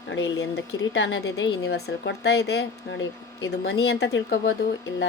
ನೋಡಿ, ಇಲ್ಲಿ ಒಂದು ಕಿರೀಟ ಅನ್ನೋದಿದೆ, ಯೂನಿವರ್ಸಲ್ ಕೊಡ್ತಾ ಇದೆ. ನೋಡಿ, ಇದು ಮನಿ ಅಂತ ತಿಳ್ಕೊಬೋದು, ಇಲ್ಲ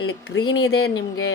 ಇಲ್ಲಿ ಗ್ರೀನ್ ಇದೆ, ನಿಮಗೆ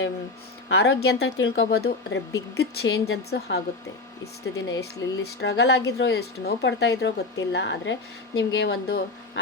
ಆರೋಗ್ಯ ಅಂತ ತಿಳ್ಕೊಬೋದು. ಆದರೆ ಬಿಗ್ ಚೇಂಜ್ ಅನ್ಸು ಆಗುತ್ತೆ. ಇಷ್ಟು ದಿನ ಇಲ್ಲಿ ಸ್ಟ್ರಗಲ್ ಆಗಿದ್ರೋ, ಎಷ್ಟು ನೋವು ಪಡ್ತಾ ಇದ್ರೋ ಗೊತ್ತಿಲ್ಲ. ಆದರೆ ನಿಮಗೆ ಒಂದು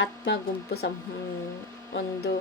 ಆತ್ಮ ಗುಂಪು, ಒಂದು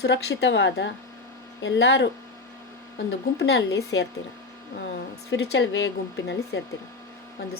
ಸುರಕ್ಷಿತವಾದ ಎಲ್ಲರೂ ಒಂದು ಗುಂಪಿನಲ್ಲಿ ಸೇರ್ತೀರ. ಸ್ಪಿರಿಚುವಲ್ ವೇ ಗುಂಪಿನಲ್ಲಿ ಸೇರ್ತೀರ. ಒಂದು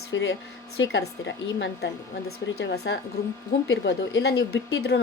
ಸ್ವೀಕರಿಸ್ತೀರ. ಈ ಮಂತಲ್ಲಿ ಒಂದು ಸ್ಪಿರಿಚುವಲ್ ಹೊಸ ಗುಂಪಿರ್ಬೋದು. ಇಲ್ಲ ನೀವು ಬಿಟ್ಟಿದ್ರೂ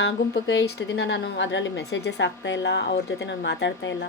ಆ ಗುಂಪಿಗೆ ಇಷ್ಟು ದಿನ ನಾನು ಅದರಲ್ಲಿ ಮೆಸೇಜಸ್ ಆಗ್ತಾಯಿಲ್ಲ, ಅವ್ರ ಜೊತೆ ನಾನು ಮಾತಾಡ್ತಾ ಇಲ್ಲ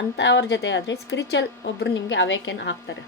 ಅಂತ ಅವ್ರ ಜೊತೆ ಆದರೆ ಸ್ಪಿರಿಚುವಲ್ ಒಬ್ಬರು ನಿಮಗೆ ಅವೇಕನ್ ಆಗ್ತಾರೆ.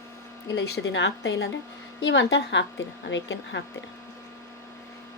ಇಲ್ಲ ಇಷ್ಟು ದಿನ ಆಗ್ತಾಯಿಲ್ಲ ಅಂದರೆ ಈ ಮಂತ ಆಗ್ತೀರ, ಅವೇಕನ್ ಆಗ್ತೀರ.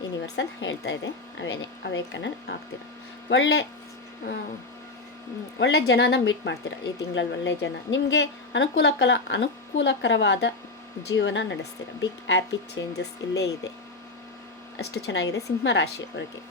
ಯೂನಿವರ್ಸಲ್ ಹೇಳ್ತಾ ಇದೆ, ಅವೇಕನಲ್ಲಿ ಆಗ್ತೀರ. ಒಳ್ಳೆ ಜನನ ಮೀಟ್ ಮಾಡ್ತೀರ ಈ ತಿಂಗಳಲ್ಲಿ. ಒಳ್ಳೆ ಜನ ನಿಮಗೆ ಅನುಕೂಲಕರವಾದ ಜೀವನ ನಡೆಸ್ತೀರ. ಬಿಗ್ ಹ್ಯಾಪಿ ಚೇಂಜಸ್ ಇಲ್ಲೇ ಇದೆ. ಅಷ್ಟು ಚೆನ್ನಾಗಿದೆ ಸಿಂಹ ರಾಶಿ ಅವರಿಗೆ.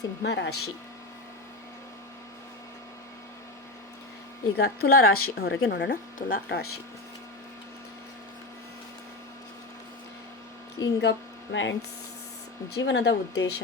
ಸಿಂಹ ರಾಶಿ. ಈಗ ತುಲಾ ರಾಶಿ ಅವರಿಗೆ ನೋಡೋಣ. ತುಲಾ ರಾಶಿ. King of wands. ಜೀವನದ ಉದ್ದೇಶ,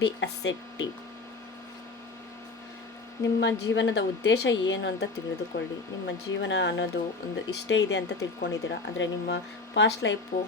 ಬಿ ಅಸೆಪ್ಟಿವ್. ನಿಮ್ಮ ಜೀವನದ ಉದ್ದೇಶ ಏನು ಅಂತ ತಿಳಿದುಕೊಳ್ಳಿ. ನಿಮ್ಮ ಜೀವನ ಅನ್ನೋದು ಒಂದು ಇಷ್ಟೇ ಇದೆ ಅಂತ ತಿಳ್ಕೊಂಡಿದ್ದೀರಾ. ಆದರೆ ನಿಮ್ಮ ಪಾಸ್ಟ್ ಲೈಫು,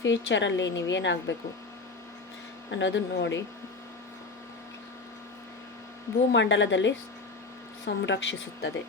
ಫ್ಯೂಚರಲ್ಲಿ ನೀವೇನಾಗಬೇಕು ಅನ್ನೋದು ನೋಡಿ. ಭೂಮಂಡಲದಲ್ಲಿ ಸಂರಕ್ಷಿಸುತ್ತದೆ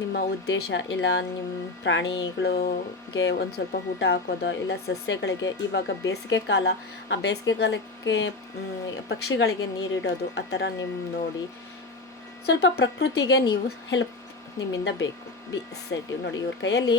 ನಿಮ್ಮ ಉದ್ದೇಶ. ಇಲ್ಲ ನಿಮ್ಮ ಪ್ರಾಣಿಗಳಿಗೆ ಒಂದು ಸ್ವಲ್ಪ ಊಟ ಹಾಕೋದು, ಇಲ್ಲ ಸಸ್ಯಗಳಿಗೆ. ಇವಾಗ ಬೇಸಿಗೆ ಕಾಲ, ಆ ಬೇಸಿಗೆ ಕಾಲಕ್ಕೆ ಪಕ್ಷಿಗಳಿಗೆ ನೀರಿಡೋದು, ಆ ಥರ ನಿಮ್ಮ ನೋಡಿ. ಸ್ವಲ್ಪ ಪ್ರಕೃತಿಗೆ ನೀವು ಹೆಲ್ಪ್ ನಿಮ್ಮಿಂದ ಬೇಕು. ಬಿ ಅಸೆರ್ಟಿವ್. ನೋಡಿ, ಇವ್ರ ಕೈಯಲ್ಲಿ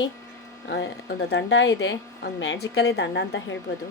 ಒಂದು ದಂಡ ಇದೆ, ಒಂದು ಮ್ಯಾಜಿಕಲಿ ದಂಡ ಅಂತ ಹೇಳ್ಬೋದು.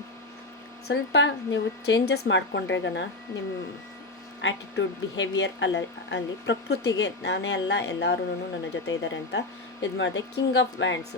ಸ್ವಲ್ಪ ನೀವು ಚೇಂಜಸ್ ಮಾಡಿಕೊಂಡ್ರೆ ನಿಮ್ಮ ಆ್ಯಟಿಟ್ಯೂಡ್ ಬಿಹೇವಿಯರ್ ಅಲ್ಲಿ ಪ್ರಕೃತಿಗೆ ನಾನೇ ಅಲ್ಲ ಎಲ್ಲರೂ ನನ್ನ ಜೊತೆ ಇದ್ದಾರೆ ಅಂತ ಇದು ಮಾಡಿದೆ. ಕಿಂಗ್ ಆಫ್ ವ್ಯಾಂಡ್ಸ್,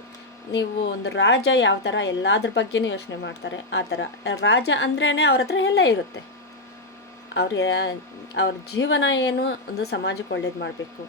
ನೀವು ಒಂದು ರಾಜ ಯಾವ ಥರ ಎಲ್ಲದ್ರ ಬಗ್ಗೆನೂ ಯೋಚನೆ ಮಾಡ್ತಾರೆ ಆ ಥರ. ರಾಜ ಅಂದ್ರೇ ಅವ್ರ ಹತ್ರ ಎಲ್ಲ ಇರುತ್ತೆ. ಅವ್ರ ಜೀವನ ಏನು, ಒಂದು ಸಮಾಜಕ್ಕೆ ಒಳ್ಳೇದು ಮಾಡಬೇಕು,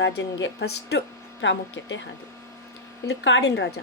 ರಾಜನಿಗೆ ಫಸ್ಟು ಪ್ರಾಮುಖ್ಯತೆ ಅದು. ಇಲ್ಲಿ ಕಾಡಿನ ರಾಜ,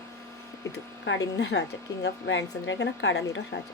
ಇದು ಕಾಡಿನ ರಾಜ. ಕಿಂಗ್ ಆಫ್ ವ್ಯಾಂಡ್ಸ್ ಅಂದರೆ ಈಗ ಕಾಡಲ್ಲಿರೋ ರಾಜ.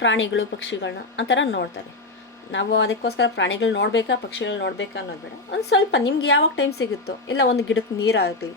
ಪ್ರಾಣಿಗಳು ಪಕ್ಷಿಗಳನ್ನ ಆ ಥರ ನೋಡ್ತಾರೆ. ನಾವು ಅದಕ್ಕೋಸ್ಕರ ಪ್ರಾಣಿಗಳು ನೋಡಬೇಕಾ ಪಕ್ಷಿಗಳು ನೋಡಬೇಕಾ ಅನ್ನೋದು ಬೇಡ. ಒಂದು ಸ್ವಲ್ಪ ನಿಮ್ಗೆ ಯಾವಾಗ ಟೈಮ್ ಸಿಗುತ್ತೋ, ಇಲ್ಲ ಒಂದು ಗಿಡಕ್ಕೆ ನೀರಾಗಲಿ,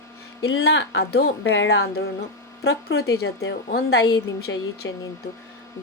ಇಲ್ಲ ಅದು ಬೇಡ ಅಂದ್ರೂ ಪ್ರಕೃತಿ ಜೊತೆ ಒಂದು 5 ನಿಮಿಷ ಈಚೆ ನಿಂತು,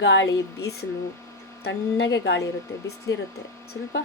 ಗಾಳಿ ಬಿಸಿಲು, ತಣ್ಣಗೆ ಗಾಳಿ ಇರುತ್ತೆ, ಬಿಸಿಲಿರುತ್ತೆ, ಸ್ವಲ್ಪ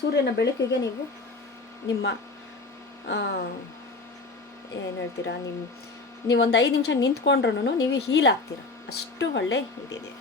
ಸೂರ್ಯನ ಬೆಳಕಿಗೆ ನಿಮ್ಮ ಏನು ಹೇಳ್ತೀರಾ, ನೀವೊಂದು 5 ನಿಮಿಷ ನಿಂತ್ಕೊಂಡ್ರೂ ನೀವು ಹೀಲ್ ಆಗ್ತೀರ, ಅಷ್ಟು ಒಳ್ಳೆ ಇದಿದೆ.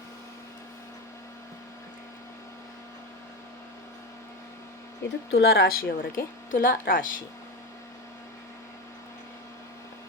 ಇದು ತುಲಾ ರಾಶಿಯವರಿಗೆ. ತುಲಾ ರಾಶಿ.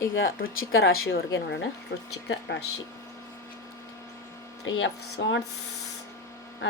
ಈಗ ವೃಶ್ಚಿಕ ರಾಶಿಯವರಿಗೆ ನೋಡೋಣ. ವೃಶ್ಚಿಕ ರಾಶಿ. 3 of swords.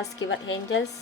Ask your angels.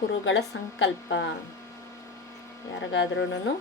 ಗುರುಗಳ ಸಂಕಲ್ಪ. ಯಾರಿಗಾದ್ರೂ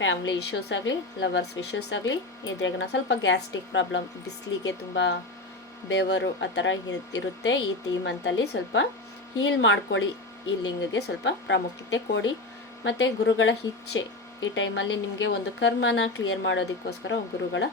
ಫ್ಯಾಮಿಲಿ ಇಶ್ಯೂಸ್ ಆಗಲಿ, ಲವರ್ಸ್ ಇಶ್ಯೂಸ್ ಆಗಲಿ, ಇದ್ರಾಗ ಸ್ವಲ್ಪ ಗ್ಯಾಸ್ಟ್ರಿಕ್ ಪ್ರಾಬ್ಲಮ್, ಬಿಸಿಲಿಗೆ ತುಂಬ ಬೆವರು ಆ ಥರ ಇರುತ್ತೆ. ಈ ಮಂತಲ್ಲಿ ಸ್ವಲ್ಪ ಹೀಲ್ ಮಾಡ್ಕೊಳ್ಳಿ. ಹೀಲಿಂಗಿಗೆ ಸ್ವಲ್ಪ ಪ್ರಾಮುಖ್ಯತೆ ಕೊಡಿ. ಮತ್ತು ಗುರುಗಳ ಇಚ್ಛೆ, ಈ ಟೈಮಲ್ಲಿ ನಿಮಗೆ ಒಂದು ಕರ್ಮನ ಕ್ಲಿಯರ್ ಮಾಡೋದಕ್ಕೋಸ್ಕರ ಗುರುಗಳ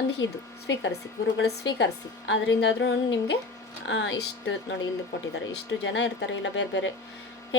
ಒಂದು ಸ್ವೀಕರಿಸಿ, ಗುರುಗಳು ಸ್ವೀಕರಿಸಿ. ಅದರಿಂದಾದ್ರೂ ನಿಮಗೆ ಇಷ್ಟು ನೋಡಿ ಇಲ್ಲಿ ಕೊಟ್ಟಿದ್ದಾರೆ, ಇಷ್ಟು ಜನ ಇರ್ತಾರೆ, ಇಲ್ಲ ಬೇರೆ ಬೇರೆ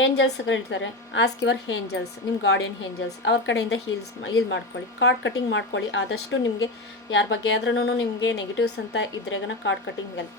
ಏಂಜಲ್ಸ್ಗಳಿರ್ತಾರೆ. ಆಸ್ಕ್ ಯುವರ್ ಏಂಜಲ್ಸ್, ನಿಮ್ಮ ಗಾರ್ಡಿಯನ್ ಏಂಜಲ್ಸ್, ಅವ್ರ ಕಡೆಯಿಂದ ಹೀಲ್ ಮಾಡ್ಕೊಳ್ಳಿ. ಕಾರ್ಡ್ ಕಟಿಂಗ್ ಮಾಡ್ಕೊಳ್ಳಿ. ಆದಷ್ಟು ನಿಮಗೆ ಯಾರ ಬಗ್ಗೆ ಆದ್ರೂ ನಿಮಗೆ ನೆಗೆಟಿವ್ಸ್ ಅಂತ ಇದ್ರೆಗನ ಕಾರ್ಡ್ ಕಟಿಂಗಲ್ಲಿ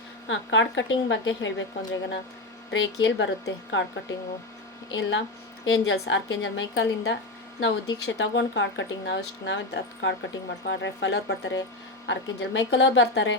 ಕಾರ್ಡ್ ಕಟಿಂಗ್ ಬಗ್ಗೆ ಹೇಳಬೇಕು ಅಂದರೆ ಈಗ ರೇಖಿಯಲ್ಲಿ ಬರುತ್ತೆ ಕಾರ್ಡ್ ಕಟಿಂಗು. ಇಲ್ಲ ಏಂಜಲ್ಸ್, ಆರ್ಕೇಂಜಲ್ ಮೈಕಲಿಂದ ನಾವು ದೀಕ್ಷೆ ತಗೊಂಡು ಕಾರ್ಡ್ ಕಟಿಂಗ್ ನಾವು ಕಾರ್ಡ್ ಕಟಿಂಗ್ ಮಾಡ್ಕೊಂಡ್ರೆ ಫಲೋರ್ ಬರ್ತಾರೆ, ಆರ್ಕೇಂಜಲ್ ಮೈಕಲವ್ರು ಬರ್ತಾರೆ.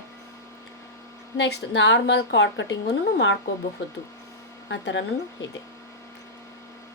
ನೆಕ್ಸ್ಟ್ ನಾರ್ಮಲ್ ಕಾರ್ಡ್ ಕಟಿಂಗನ್ನು ಮಾಡ್ಕೋಬಹುದು, ಆ ಥರನೂ ಇದೆ.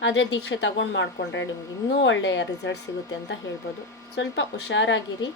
ಆದರೆ ದೀಕ್ಷೆ ತಗೊಂಡು ಮಾಡಿಕೊಂಡ್ರೆ ನಿಮ್ಗೆ ಇನ್ನೂ ಒಳ್ಳೆಯ ರಿಸಲ್ಟ್ ಸಿಗುತ್ತೆ ಅಂತ ಹೇಳ್ಬೋದು. ಸ್ವಲ್ಪ ಹುಷಾರಾಗಿರಿ.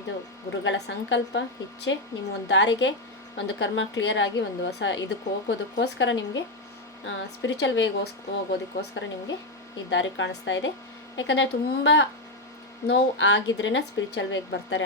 ಇದು ಗುರುಗಳ ಸಂಕಲ್ಪ, ಇಚ್ಛೆ. ನಿಮ್ಮ ಒಂದು ದಾರಿಗೆ ಒಂದು ಕರ್ಮ ಕ್ಲಿಯರ್ ಆಗಿ ಒಂದು ಹೊಸ ಇದಕ್ಕೆ ಹೋಗೋದಕ್ಕೋಸ್ಕರ ನಿಮಗೆ ಸ್ಪಿರಿಚುವಲ್ ವೇಗೆ ಹೋಗೋದಕ್ಕೋಸ್ಕರ ನಿಮಗೆ ಈ ದಾರಿ ಕಾಣಿಸ್ತಾ ಇದೆ. ಯಾಕಂದರೆ ತುಂಬ ನೋವು ಆಗಿದ್ರೇ ಸ್ಪಿರಿಚುವಲ್ ವೇಗೆ ಬರ್ತಾರೆ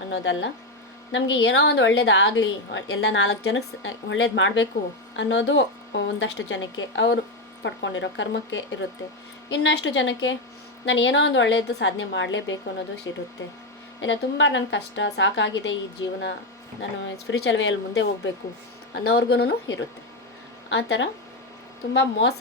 ಅನ್ನೋದಲ್ಲ. ನಮಗೆ ಏನೋ ಒಂದು ಒಳ್ಳೇದಾಗಲಿ, ಎಲ್ಲ 4 ಜನಕ್ಕೆ ಒಳ್ಳೇದು ಮಾಡಬೇಕು ಅನ್ನೋದು ಒಂದಷ್ಟು ಜನಕ್ಕೆ ಅವರು ಪಡ್ಕೊಂಡಿರೋ ಕರ್ಮಕ್ಕೆ ಇರುತ್ತೆ. ಇನ್ನಷ್ಟು ಜನಕ್ಕೆ ನಾನು ಏನೋ ಒಂದು ಒಳ್ಳೆಯದು ಸಾಧನೆ ಮಾಡಲೇಬೇಕು ಅನ್ನೋದು ಇರುತ್ತೆ. ಇಲ್ಲ ತುಂಬ ನನ್ನ ಕಷ್ಟ ಸಾಕಾಗಿದೆ ಈ ಜೀವನ, ನಾನು ಸ್ಪಿರಿಚುವಲ್ ವೇಯಲ್ಲಿ ಮುಂದೆ ಹೋಗಬೇಕು ಅನ್ನೋರ್ಗು ಇರುತ್ತೆ. ಆ ಥರ ತುಂಬ ಮೋಸ.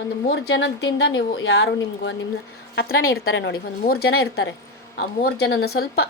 ಒಂದು 3 ಜನದಿಂದ ನೀವು ಯಾರು ನಿಮ್ಮ ಹತ್ರನೇ ಇರ್ತಾರೆ ನೋಡಿ, ಒಂದು 3 ಜನ ಇರ್ತಾರೆ. ಆ 3 ಜನನ ಸ್ವಲ್ಪ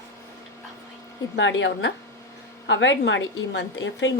ಇದು ಮಾಡಿ, ಅವ್ರನ್ನ ಅವಾಯ್ಡ್ ಮಾಡಿ. ಈ ಏಪ್ರಿಲ್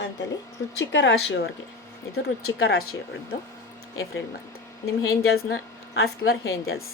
ಮಂತಲ್ಲಿ ವೃಶ್ಚಿಕ ರಾಶಿಯವ್ರಿಗೆ, ಇದು ವೃಶ್ಚಿಕ ರಾಶಿಯವ್ರದ್ದು ಏಪ್ರಿಲ್ ಮಂತ್. ನಿಮ್ಮ ಏಂಜಲ್ಸ್ನ ಆಸ್ಕ್ ಯುವರ್ ಏಂಜಲ್ಸ್.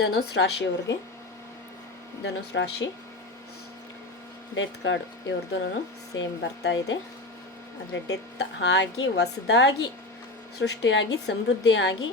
ಧನುಸ್ ರಾಶಿಯವ್ರಿಗೆ, ಧನುಸ್ ರಾಶಿ ಡೆತ್ ಕಾರ್ಡ್ ಇವ್ರದ್ದು ಸೇಮ್ ಬರ್ತಾ ಇದೆ. ಆದರೆ ಡೆತ್ ಆಗಿ ಹೊಸದಾಗಿ ಸೃಷ್ಟಿಯಾಗಿ ಸಮೃದ್ಧಿಯಾಗಿ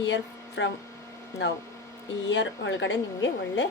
ಇಯರ್ ಫ್ರಮ್ ನೌ, ಈ ಇಯರ್ ಒಳಗಡೆ ನಿಮಗೆ ಒಳ್ಳೆ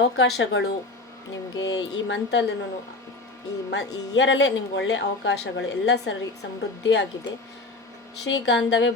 ಅವಕಾಶಗಳು, ನಿಮಗೆ ಈ ಮಂತಲ್ಲೂ ಈ ಇಯರಲ್ಲೇ ನಿಮ್ಗೆ ಒಳ್ಳೆ ಅವಕಾಶಗಳು ಎಲ್ಲ ಸಮೃದ್ಧಿಯಾಗಿದೆ. ಶ್ರೀಗಂಧವೇ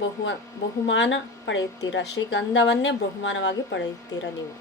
ಬಹುಮಾನ ಪಡೆಯುತ್ತೀರಾ. ಶ್ರೀಗಂಧವನ್ನೇ ಬಹುಮಾನವಾಗಿ ಪಡೆಯುತ್ತೀರಾ ನೀವು.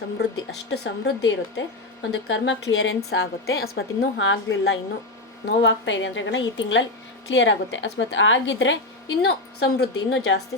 ಸಮೃದ್ಧಿ, ಅಷ್ಟು ಸಮೃದ್ಧಿ ಇರುತ್ತೆ. ಒಂದು ಕರ್ಮ ಕ್ಲಿಯರೆನ್ಸ್ ಆಗುತ್ತೆ. ಅಕಸ್ಮಾತ್ ಇನ್ನೂ ಆಗಲಿಲ್ಲ, ಇನ್ನೂ ನೋವಾಗ್ತಾ ಇದೆ ಅಂದರೆ ಈ ತಿಂಗಳಲ್ಲಿ ಕ್ಲಿಯರ್ ಆಗುತ್ತೆ. ಅಕಸ್ಮಾತ್ ಆಗಿದ್ರೆ ಇನ್ನೂ ಸಮೃದ್ಧಿ, ಇನ್ನೂ ಜಾಸ್ತಿ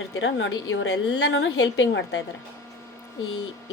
ಇರ್ತೀರ ನೋಡಿ. ಇವರೆಲ್ಲನೂ ಹೆಲ್ಪಿಂಗ್ ಮಾಡ್ತಾ ಇದ್ದಾರೆ.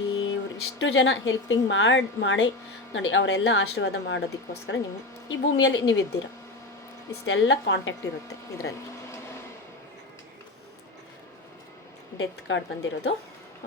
ಇವ್ರು ಇಷ್ಟು ಜನ ಹೆಲ್ಪಿಂಗ್ ಮಾಡಿ ನೋಡಿ, ಅವರೆಲ್ಲ ಆಶೀರ್ವಾದ ಮಾಡೋದಕ್ಕೋಸ್ಕರ ನೀವು ಈ ಭೂಮಿಯಲ್ಲಿ ನೀವಿದ್ದೀರ. ಇಷ್ಟೆಲ್ಲ ಕಾಂಟ್ಯಾಕ್ಟ್ ಇರುತ್ತೆ ಇದರಲ್ಲಿ. ಡೆತ್ ಕಾರ್ಡ್ ಬಂದಿರೋದು,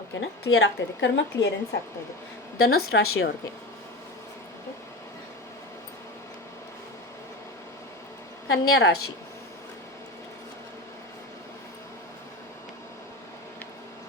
ಓಕೆನಾ? ಕ್ಲಿಯರ್ ಆಗ್ತಾಯಿದೆ, ಕರ್ಮ ಕ್ಲಿಯರೆನ್ಸ್ ಆಗ್ತಾಯಿದೆ ಧನುಸ್ ರಾಶಿಯವ್ರಿಗೆ. ಕನ್ಯಾ ರಾಶಿ.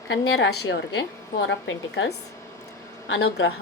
ಕನ್ಯಾ ರಾಶಿಯವ್ರಿಗೆ 4 ಆಫ್ ಪೆಂಟಿಕಲ್ಸ್. ಅನುಗ್ರಹ.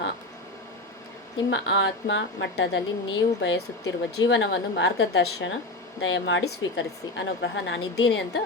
ನಿಮ್ಮ ಆತ್ಮ ಮಟ್ಟದಲ್ಲಿ ನೀವು ಬಯಸುತ್ತಿರುವ ಜೀವನವನ್ನು ಮಾರ್ಗದರ್ಶನ ದಯಮಾಡಿ ಸ್ವೀಕರಿಸಿ. ಅನುಗ್ರಹ, ನಾನಿದ್ದೀನಿ ಅಂತ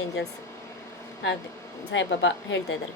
ಏಂಜಲ್ಸ್ ಹಾಗೆ ಸಾಯಿಬಾಬಾ ಹೇಳ್ತಾ ಇದ್ದಾರೆ,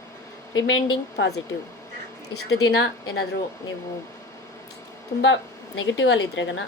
ರಿಮೈಂಡಿಂಗ್ ಪಾಸಿಟಿವ್. ಇಷ್ಟು ದಿನ ಏನಾದರೂ ನೀವು ತುಂಬ ನೆಗೆಟಿವಲ್ಲಿದ್ರೆಗನ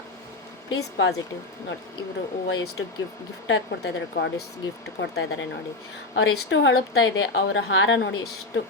ಪ್ಲೀಸ್ ಪಾಸಿಟಿವ್. ನೋಡಿ ಇವರು ಹೂವು ಎಷ್ಟು ಗಿಫ್ಟಾಗಿ ಕೊಡ್ತಾ ಇದ್ದಾರೆ, ಗಾಡೆಸ್ ಗಿಫ್ಟ್ ಕೊಡ್ತಾ ಇದ್ದಾರೆ ನೋಡಿ. ಅವ್ರು ಎಷ್ಟು ಹೊಳಪ್ತಾ ಇದೆ, ಅವರ ಹಾರ ನೋಡಿ ಎಷ್ಟು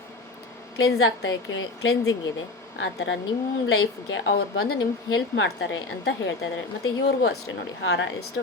ಕ್ಲೆನ್ಸಿಂಗ್ ಇದೆ. ಆ ಥರ ನಿಮ್ಮ ಲೈಫ್ಗೆ ಅವ್ರು ಬಂದು ನಿಮ್ಗೆ ಹೆಲ್ಪ್ ಮಾಡ್ತಾರೆ ಅಂತ ಹೇಳ್ತಾ ಇದ್ದಾರೆ. ಮತ್ತು ಇವ್ರಿಗೂ ಅಷ್ಟೇ ನೋಡಿ, ಹಾರ ಎಷ್ಟು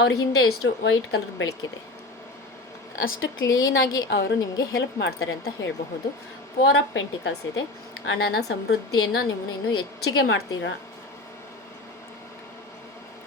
ಅವ್ರ ಹಿಂದೆ ಎಷ್ಟು ವೈಟ್ ಕಲರ್ ಬೆಳಕಿದೆ, ಅಷ್ಟು ಕ್ಲೀನಾಗಿ ಅವರು ನಿಮಗೆ ಹೆಲ್ಪ್ ಮಾಡ್ತಾರೆ ಅಂತ ಹೇಳಬಹುದು. 4 ಆಫ್ ಪೆಂಟಿಕಲ್ಸ್ ಇದೆ. ಹಣನ ಸಮೃದ್ಧಿಯನ್ನು ನಿಮ್ಮನ್ನು ಇನ್ನೂ ಹೆಚ್ಚಿಗೆ ಮಾಡ್ತೀರಾ,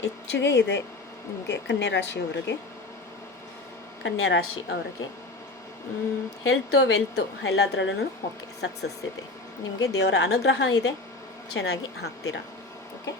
ಹೆಚ್ಚಿಗೆ ಇದೆ ನಿಮಗೆ. ಕನ್ಯಾ ರಾಶಿ ಅವರಿಗೆ ಹೆಲ್ತು ವೆಲ್ತು ಎಲ್ಲದರಲ್ಲೂ ಓಕೆ ಸಕ್ಸಸ್ ಇದೆ. ನಿಮಗೆ ದೇವರ ಅನುಗ್ರಹ ಇದೆ, ಚೆನ್ನಾಗಿ ಹಾಕ್ತೀರಾ. ಓಕೆ,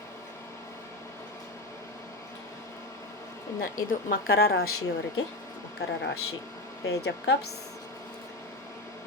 ಇನ್ನು ಇದು ಮಕರ ರಾಶಿಯವರಿಗೆ. ಮಕರ ರಾಶಿ, ಪೇಜ್ ಆಫ್ ಕಪ್ಸ್,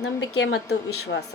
ನಂಬಿಕೆ ಮತ್ತು ವಿಶ್ವಾಸ.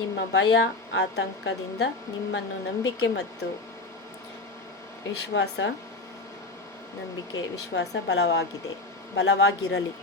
ನಿಮ್ಮ ಭಯ ಆತಂಕದಿಂದ ನಿಮ್ಮನ್ನು ನಂಬಿಕೆ ಮತ್ತು ವಿಶ್ವಾಸ ಬಲವಾಗಿರಲಿ.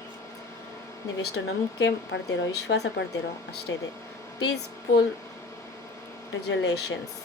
ನೀವೆಷ್ಟು ನಂಬಿಕೆ ಪಡ್ತೀರೋ, ವಿಶ್ವಾಸ ಪಡ್ತೀರೋ ಅಷ್ಟೇ ಇದೆ. ಪೀಸ್ಫುಲ್ ರಿಜುಲೇಷನ್ಸ್,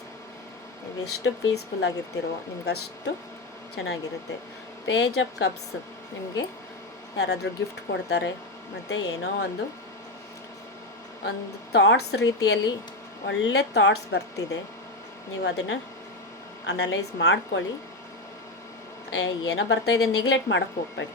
ನೀವೆಷ್ಟು ಪೀಸ್ಫುಲ್ ಆಗಿರ್ತೀರೋ ನಿಮ್ಗಷ್ಟು ಚೆನ್ನಾಗಿರುತ್ತೆ. ಪೇಜ್ ಆಫ್ ಕಪ್ಸ್, ನಿಮಗೆ ಯಾರಾದರೂ ಗಿಫ್ಟ್ ಕೊಡ್ತಾರೆ, ಮತ್ತು ಏನೋ ಒಂದು ಥಾಟ್ಸ್ ರೀತಿಯಲ್ಲಿ ಒಳ್ಳೆ ಥಾಟ್ಸ್ ಬರ್ತಿದೆ, ನೀವು ಅದನ್ನು ಅನಲೈಸ್ ಮಾಡ್ಕೊಳ್ಳಿ. ಏನೋ ಬರ್ತಾಯಿದೆ ನೆಗ್ಲೆಕ್ಟ್ ಮಾಡೋಕ್ಕೆ ಹೋಗ್ಬೇಡಿ.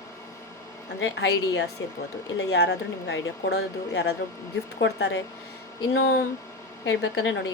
ಅಂದರೆ ಐಡಿಯಾಸ್ ಇರ್ಬೋದು, ಇಲ್ಲ ಯಾರಾದರೂ ನಿಮ್ಗೆ ಐಡಿಯಾ ಕೊಡೋದು, ಯಾರಾದರೂ ಗಿಫ್ಟ್ ಕೊಡ್ತಾರೆ. ಇನ್ನೂ ಹೇಳಬೇಕಂದ್ರೆ ನೋಡಿ,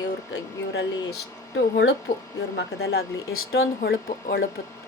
ಇವರಲ್ಲಿ ಎಷ್ಟು ಹೊಳಪು, ಇವ್ರ ಮುಖದಲ್ಲಾಗಲಿ ಎಷ್ಟೊಂದು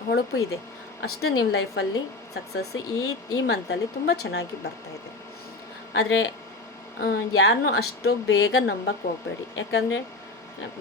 ಹೊಳಪು ಇದೆ. ಅಷ್ಟು ನಿಮ್ಮ ಲೈಫಲ್ಲಿ ಸಕ್ಸಸ್ ಈ ಮಂತಲ್ಲಿ ತುಂಬ ಚೆನ್ನಾಗಿ ಬರ್ತಾಯಿದೆ. ಆದರೆ ಯಾರನ್ನೂ ಅಷ್ಟು ಬೇಗ ನಂಬಕ್ಕೆ ಹೋಗಬೇಡಿ. ಯಾಕಂದರೆ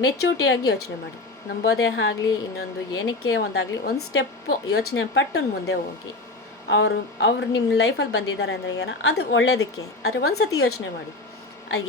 ಮೆಚೂರಿಟಿಯಾಗಿ ಯೋಚನೆ ಮಾಡಿ. ನಂಬೋದೇ ಆಗಲಿ ಇನ್ನೊಂದು ಏನಕ್ಕೆ ಒಂದಾಗಲಿ ಒಂದು ಸ್ಟೆಪ್ಪು ಯೋಚನೆ ಪಟ್ಟು ಮುಂದೆ ಹೋಗಿ. ಅವರು ನಿಮ್ಮ ಲೈಫಲ್ಲಿ ಬಂದಿದ್ದಾರೆ ಅಂದರೆ ಏನೋ ಅದು ಒಳ್ಳೆಯದಕ್ಕೆ. ಆದರೆ ಒಂದು ಸತಿ ಯೋಚನೆ ಮಾಡಿ,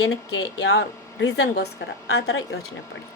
ಏನಕ್ಕೆ, ಯಾವ ರೀಸನ್ಗೋಸ್ಕರ ಆ ಥರ ಯೋಚನೆ ಪಡಿ.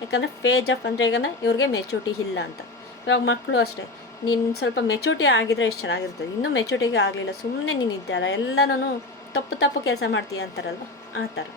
ಯಾಕಂದರೆ ಪೇಜ್ ಆಫ್ ಅಂದರೆ ಈಗ ಇವ್ರಿಗೆ ಮೆಚೂರಿಟಿ ಇಲ್ಲ ಅಂತ. ಇವಾಗ ಮಕ್ಕಳು ಅಷ್ಟೇ, ನೀನು ಸ್ವಲ್ಪ ಮೆಚೂರಿಟಿ ಆಗಿದ್ರೆ ಎಷ್ಟು ಚೆನ್ನಾಗಿರ್ತದೆ. ಇನ್ನೂ ಮೆಚೂರಿಟಿಗೆ ಆಗಲಿಲ್ಲ, ಸುಮ್ಮನೆ ನೀನು ಇದ್ದಾರ ಎಲ್ಲನೂ ತಪ್ಪು ಕೆಲಸ ಮಾಡ್ತೀಯ ಅಂತಾರಲ್ವ, ಆ ಥರ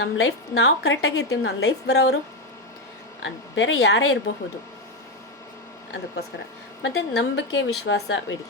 ನಮ್ಮ ಲೈಫ್ ನಾವು ಕರೆಕ್ಟಾಗಿ ಇರ್ತೀವಿ. ನಮ್ಮ ಲೈಫ್ ಬರೋರು ಬೇರೆ ಯಾರೇ ಇರಬಹುದು, ಅದಕ್ಕೋಸ್ಕರ. ಮತ್ತು ನಂಬಿಕೆ ವಿಶ್ವಾಸ ಬಿಡಿ.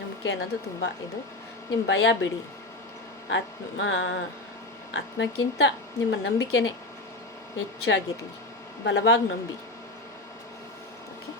ನಂಬಿಕೆ ಅನ್ನೋದು ತುಂಬ ಇದು. ನಿಮ್ಮ ಭಯ ಬಿಡಿ. ಆತ್ಮಕ್ಕಿಂತ ನಿಮ್ಮ ನಂಬಿಕೆನೇ ಹೆಚ್ಚಾಗಿರಲಿ, ಬಲವಾಗಿ ನಂಬಿ. ಓಕೆ,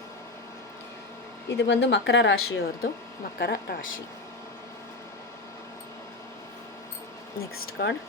ಇದು ಬಂದು ಮಕರ ರಾಶಿಯವ್ರದ್ದು. ಮಕರ ರಾಶಿ. ನೆಕ್ಸ್ಟ್ ಕಾರ್ಡ್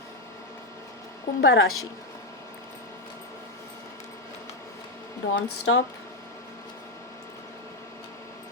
ಕುಂಭರಾಶಿ. Don't stop,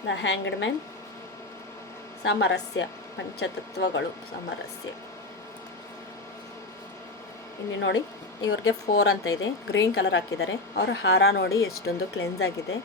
the hanged man, ಸಾಮರಸ್ಯ, ಪಂಚತತ್ವಗಳು, ಸಾಮರಸ್ಯ. ಇಲ್ಲಿ ನೋಡಿ ಇವ್ರಿಗೆ 4 ಅಂತ ಇದೆ, ಗ್ರೀನ್ ಕಲರ್ ಹಾಕಿದ್ದಾರೆ. ಅವ್ರ ಹಾರ ನೋಡಿ ಎಷ್ಟೊಂದು ಕ್ಲೆನ್ಸ್ ಆಗಿದೆ.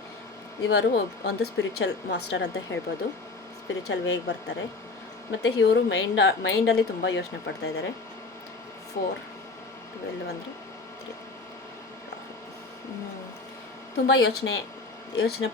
ಇವರು ಒಂದು ಸ್ಪಿರಿಚುವಲ್ ಮಾಸ್ಟರ್ ಅಂತ ಹೇಳ್ಬೋದು, ಸ್ಪಿರಿಚುವಲ್ ವೇಗೆ ಬರ್ತಾರೆ. ಮತ್ತು ಇವರು ಮೈಂಡಲ್ಲಿ ತುಂಬ ಯೋಚನೆ ಪಡ್ತಾ ಇದ್ದಾರೆ. 4 12 ಅಂದರೆ 3 ತುಂಬ ಯೋಚನೆ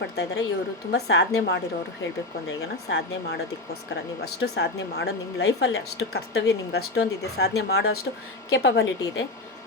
ಪಡ್ತಾ ಇದ್ದಾರೆ. ಇವರು ತುಂಬ ಸಾಧನೆ ಮಾಡಿರೋರು ಹೇಳಬೇಕು ಅಂದರೆ. ಈಗ ಸಾಧನೆ ಮಾಡೋದಕ್ಕೋಸ್ಕರ ನೀವು ಅಷ್ಟು ಸಾಧನೆ ಮಾಡೋ ನಿಮ್ಮ ಲೈಫಲ್ಲಿ ಅಷ್ಟು ಕರ್ತವ್ಯ ನಿಮ್ಗೆ ಅಷ್ಟೊಂದಿದೆ, ಸಾಧನೆ ಮಾಡೋ ಅಷ್ಟು ಕೇಪಬಿಲಿಟಿ ಇದೆ.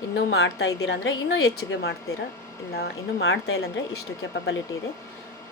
ಇನ್ನೂ ಮಾಡ್ತಾ ಇದ್ದೀರಾ ಅಂದರೆ ಇನ್ನೂ ಹೆಚ್ಚಿಗೆ ಮಾಡ್ತೀರಾ, ಇಲ್ಲ ಇನ್ನೂ ಮಾಡ್ತಾ ಇಲ್ಲ ಅಂದರೆ ಇಷ್ಟು ಕೇಪಬಿಲಿಟಿ ಇದೆ.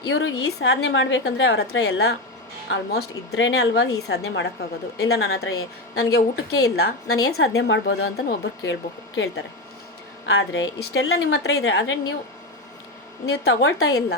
ಇವರು ಈ ಸಾಧನೆ ಮಾಡಬೇಕಂದ್ರೆ ಅವ್ರ ಹತ್ರ ಎಲ್ಲ ಆಲ್ಮೋಸ್ಟ್ ಇದ್ರೇ ಅಲ್ವಾ ಈ ಸಾಧನೆ ಮಾಡೋಕ್ಕಾಗೋದು. ಇಲ್ಲ ನನ್ನ ಹತ್ರ ನನಗೆ ಊಟಕ್ಕೆ ಇಲ್ಲ, ನಾನು ಏನು ಸಾಧನೆ ಮಾಡ್ಬೋದು ಅಂತ ಒಬ್ಬರು ಕೇಳ್ತಾರೆ. ಆದರೆ ಇಷ್ಟೆಲ್ಲ ನಿಮ್ಮ ಹತ್ರ ಇದೆ, ಆದರೆ ನೀವು ತಗೊಳ್ತಾ ಇಲ್ಲ.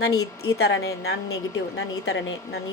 ನಾನು ಈ ಥರನೇ, ನಾನು ನೆಗೆಟಿವ್, ನಾನು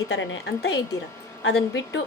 ಈ ಥರನೇ ಅಂತ ಇದ್ದೀರಾ. ಅದನ್ನು ಬಿಟ್ಟು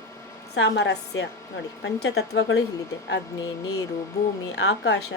ಸಾಮರಸ್ಯ ನೋಡಿ, ಪಂಚತತ್ವಗಳು ಇಲ್ಲಿದೆ. ಅಗ್ನಿ, ನೀರು, ಭೂಮಿ, ಆಕಾಶ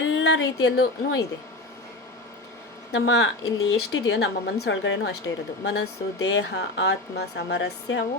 ಎಲ್ಲ ರೀತಿಯಲ್ಲೂ ಇದೆ. ನಮ್ಮ ಇಲ್ಲಿ ಎಷ್ಟಿದೆಯೋ ನಮ್ಮ ಮನಸ್ಸೊಳಗಡೆನೂ ಅಷ್ಟೇ ಇರೋದು. ಮನಸ್ಸು, ದೇಹ, ಆತ್ಮ, ಸಾಮರಸ್ಯವು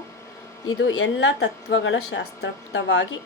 ಇದು ಎಲ್ಲ ತತ್ವಗಳ ಶಾಸ್ತ್ರೋಕ್ತವಾಗಿ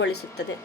ಗೊಳಿಸುತ್ತದೆ,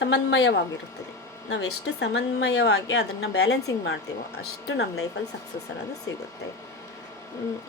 ಸಮನ್ವಯವಾಗಿರುತ್ತದೆ. ನಾವು ಎಷ್ಟು ಸಮನ್ವಯವಾಗಿ ಅದನ್ನು ಬ್ಯಾಲೆನ್ಸಿಂಗ್ ಮಾಡ್ತೀವೋ ಅಷ್ಟು ನಮ್ಮ ಲೈಫಲ್ಲಿ ಸಕ್ಸಸ್ ಅನ್ನೋದು ಸಿಗುತ್ತೆ.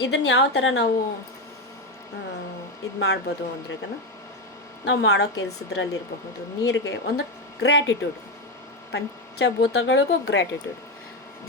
ಇದನ್ನು ಯಾವ ಥರ ನಾವು ಇದು ಮಾಡ್ಬೋದು ಅಂದರೆ ನಾವು ಮಾಡೋ ಕೆಲಸದ್ರಲ್ಲಿರಬಹುದು. ನೀರಿಗೆ ಒಂದು ಗ್ರ್ಯಾಟಿಟ್ಯೂಡ್, ಪಂಚಭೂತಗಳಿಗೂ ಗ್ರ್ಯಾಟಿಟ್ಯೂಡ್.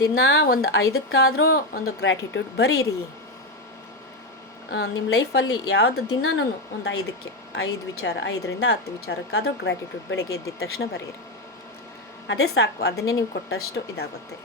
ದಿನ ಒಂದು 5ಕ್ಕಾದರೂ ಒಂದು ಗ್ರ್ಯಾಟಿಟ್ಯೂಡ್ ಬರೀರಿ. ನಿಮ್ಮ ಲೈಫಲ್ಲಿ ಯಾವುದು ದಿನನೂ ಒಂದು 5 ವಿಚಾರ, 5ರಿಂದ 10 ವಿಚಾರಕ್ಕಾದರೂ ಗ್ರ್ಯಾಟಿಟ್ಯೂಡ್ ಬೆಳಗ್ಗೆ ಎದ್ದಿದ ತಕ್ಷಣ ಬರೆಯಿರಿ. ಅದೇ ಸಾಕು, ಅದನ್ನೇ ನೀವು ಕೊಟ್ಟಷ್ಟು ಇದಾಗುತ್ತೆ.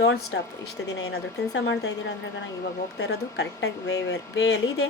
Don't stop. ಇಷ್ಟು ದಿನ ಏನಾದರೂ ಕೆಲಸ ಮಾಡ್ತಾಯಿದ್ದೀರಾ ಅಂದರೆ ನಾನು ಇವಾಗ ಹೋಗ್ತಾ ಇರೋದು ಕರೆಕ್ಟಾಗಿ ವೇಯಲ್ಲಿ ಇದೆ.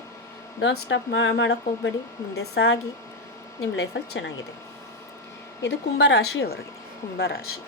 ಡೋಂಟ್ ಸ್ಟಾಪ್ ಮಾಡೋಕ್ಕೆ ಹೋಗಬೇಡಿ, ಮುಂದೆ ಸಾಗಿ, ನಿಮ್ಮ ಲೈಫಲ್ಲಿ ಚೆನ್ನಾಗಿದೆ. ಇದು ಕುಂಭರಾಶಿಯವರಿಗೆ. ಕುಂಭರಾಶಿ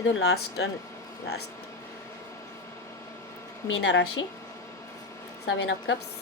ಇದು ಲಾಸ್ಟ್ ಮೀನರಾಶಿ 7 ಆಫ್ ಕಪ್ಸ್.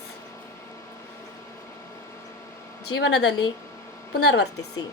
ಜೀವನದಲ್ಲಿ ಪುನರ್ವರ್ತಿಸಿ.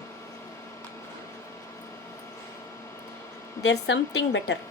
There something better.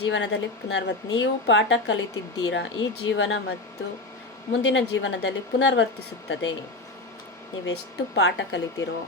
ಜೀವನದಲ್ಲಿ ನೀವು ಪಾಠ ಕಲಿತಿದ್ದೀರಾ. ಈ ಜೀವನ ಮತ್ತು ಮುಂದಿನ ಜೀವನದಲ್ಲಿ ಪುನರ್ವರ್ತಿಸುತ್ತದೆ. ನೀವೆಷ್ಟು ಪಾಠ ಕಲಿತೀರೋ,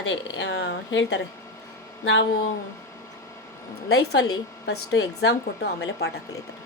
ಅದೇ ಹೇಳ್ತಾರೆ, ನಾವು ಲೈಫಲ್ಲಿ ಫಸ್ಟು ಎಕ್ಸಾಮ್ ಕೊಟ್ಟು ಆಮೇಲೆ ಪಾಠ ಕಲಿತಾರೆ.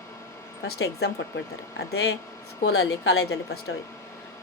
ಫಸ್ಟ್ ಎಕ್ಸಾಮ್ ಕೊಟ್ಬಿಡ್ತಾರೆ. ಅದೇ ಸ್ಕೂಲಲ್ಲಿ, ಕಾಲೇಜಲ್ಲಿ ಫಸ್ಟು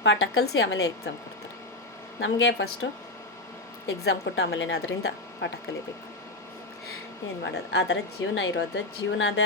ಪಾಠ ಕಲಿಸಿ ಆಮೇಲೆ ಎಕ್ಸಾಮ್ ಕೊಡ್ತಾರೆ. ನಮಗೆ ಫಸ್ಟು ಎಕ್ಸಾಮ್ ಕೊಟ್ಟು ಆಮೇಲೆ ಅದರಿಂದ ಪಾಠ ಕಲಿಬೇಕು. ಏನು ಮಾಡೋದು, ಆ ಥರ ಜೀವನ ಇರೋದು. ಜೀವನದ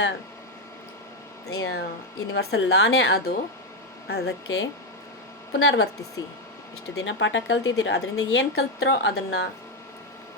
ಯೂನಿವರ್ಸಲ್ ಲಾನೇ ಅದು. ಅದಕ್ಕೆ ಪುನರ್ವರ್ತಿಸಿ. ಇಷ್ಟು ದಿನ ಪಾಠ ಕಲ್ತಿದ್ದೀರೋ, ಅದರಿಂದ ಏನು ಕಲ್ತ್ರೋ ಅದನ್ನು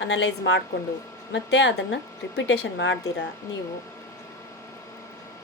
ಅನಲೈಸ್ ಮಾಡಿಕೊಂಡು ಮತ್ತೆ ಅದನ್ನು ರಿಪಿಟೇಷನ್ ಮಾಡ್ತೀರಾ ನೀವು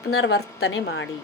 ಪುನರ್ವರ್ತನೆ ಮಾಡಿ.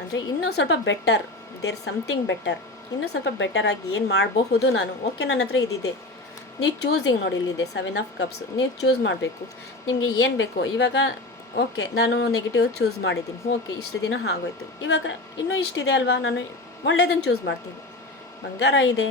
ಅಂದರೆ ಇನ್ನೂ ಸ್ವಲ್ಪ ಬೆಟರ್, ದೇರ್ ಸಮಥಿಂಗ್ ಬೆಟರ್, ಇನ್ನೂ ಸ್ವಲ್ಪ ಬೆಟರಾಗಿ ಏನು ಮಾಡಬಹುದು ನಾನು. ಓಕೆ, ನನ್ನ ಹತ್ರ ಇದಿದೆ. ನೀವು ಚೂಸಿಂಗ್ ನೋಡಿ, ಇಲ್ಲಿದೆ 7 ಆಫ್ ಕಪ್ಸ್. ನೀವು ಚೂಸ್ ಮಾಡಬೇಕು ನಿಮಗೆ ಏನು ಬೇಕೋ. ಇವಾಗ ಓಕೆ, ನಾನು ನೆಗೆಟಿವ್ ಚೂಸ್ ಮಾಡಿದ್ದೀನಿ. ಓಕೆ, ಇಷ್ಟು ದಿನ ಆಗೋಯ್ತು. ಇವಾಗ ಇನ್ನೂ ಇಷ್ಟಿದೆ ಅಲ್ವಾ, ನಾನು ಒಳ್ಳೆಯದನ್ನು ಚೂಸ್ ಮಾಡ್ತೀನಿ. ಬಂಗಾರ ಇದೆ,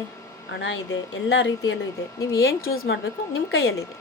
ಹಣ ಇದೆ, ಎಲ್ಲ ರೀತಿಯಲ್ಲೂ ಇದೆ. ನೀವು ಏನು ಚೂಸ್ ಮಾಡಬೇಕು ನಿಮ್ಮ ಕೈಯಲ್ಲಿದೆ.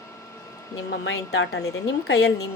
ನಿಮ್ಮ ಮೈಂಡ್ ಥಾಟಲ್ಲಿದೆ. ನಿಮ್ಮ ಕೈಯಲ್ಲಿ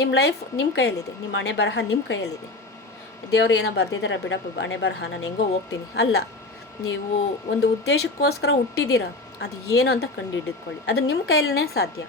ನಿಮ್ಮ ಲೈಫ್ ನಿಮ್ಮ ಕೈಯಲ್ಲಿದೆ. ನಿಮ್ಮ ಹಣೆ ಬರಹ ನಿಮ್ಮ ಕೈಯಲ್ಲಿದೆ. ದೇವರು ಏನೋ ಬರ್ದಿದ್ದಾರೆ, ಬಿಡಪ್ಪ ಹಣೆ ಬರಹ, ನಾನು ಹೆಂಗೋ ಹೋಗ್ತೀನಿ ಅಲ್ಲ. ನೀವು ಒಂದು ಉದ್ದೇಶಕ್ಕೋಸ್ಕರ ಹುಟ್ಟಿದ್ದೀರಾ. ಅದು ಏನು ಅಂತ ಕಂಡುಹಿಡಿದುಕೊಳ್ಳಿ. ಅದು ನಿಮ್ಮ ಕೈಯಲ್ಲೇ ಸಾಧ್ಯ.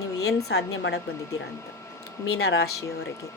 ನೀವು ಏನು ಸಾಧನೆ ಮಾಡೋಕ್ಕೆ ಬಂದಿದ್ದೀರಾ ಅಂತ. ಮೀನರಾಶಿಯವರಿಗೆ.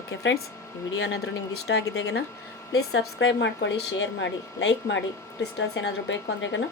ಓಕೆ ಫ್ರೆಂಡ್ಸ್, ಈ ವಿಡಿಯೋ ಏನಾದರೂ ನಿಮ್ಗೆ ಇಷ್ಟ ಆಗಿದೆಗನ ಪ್ಲೀಸ್ ಸಬ್ಸ್ಕ್ರೈಬ್ ಮಾಡ್ಕೊಳ್ಳಿ, ಶೇರ್ ಮಾಡಿ, ಲೈಕ್ ಮಾಡಿ. ಕ್ರಿಸ್ಟಲ್ಸ್ ಏನಾದರೂ ಬೇಕು ಅಂದ್ರೆಗನ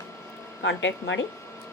ಕಾಂಟ್ಯಾಕ್ಟ್ ಮಾಡಿ.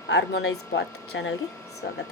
ಹಾರ್ಮೋನೈಸ್ ಬಾತ್ ಚಾನಲ್ಗೆ ಸ್ವಾಗತ.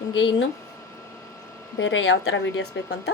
ನಿಮಗೆ ಇನ್ನೂ ಬೇರೆ ಯಾವ ಥರ ವೀಡಿಯೋಸ್ ಬೇಕು ಅಂತ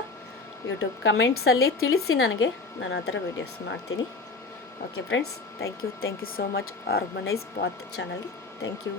ಯೂಟ್ಯೂಬ್ ಕಮೆಂಟ್ಸಲ್ಲಿ ತಿಳಿಸಿ ನನಗೆ. ನಾನು ಆ ಥರ ವೀಡಿಯೋಸ್ ಮಾಡ್ತೀನಿ. Okay friends, thank you so much. Harmonise bath ಚಾನಲ್ಗೆ ಥ್ಯಾಂಕ್ ಯು.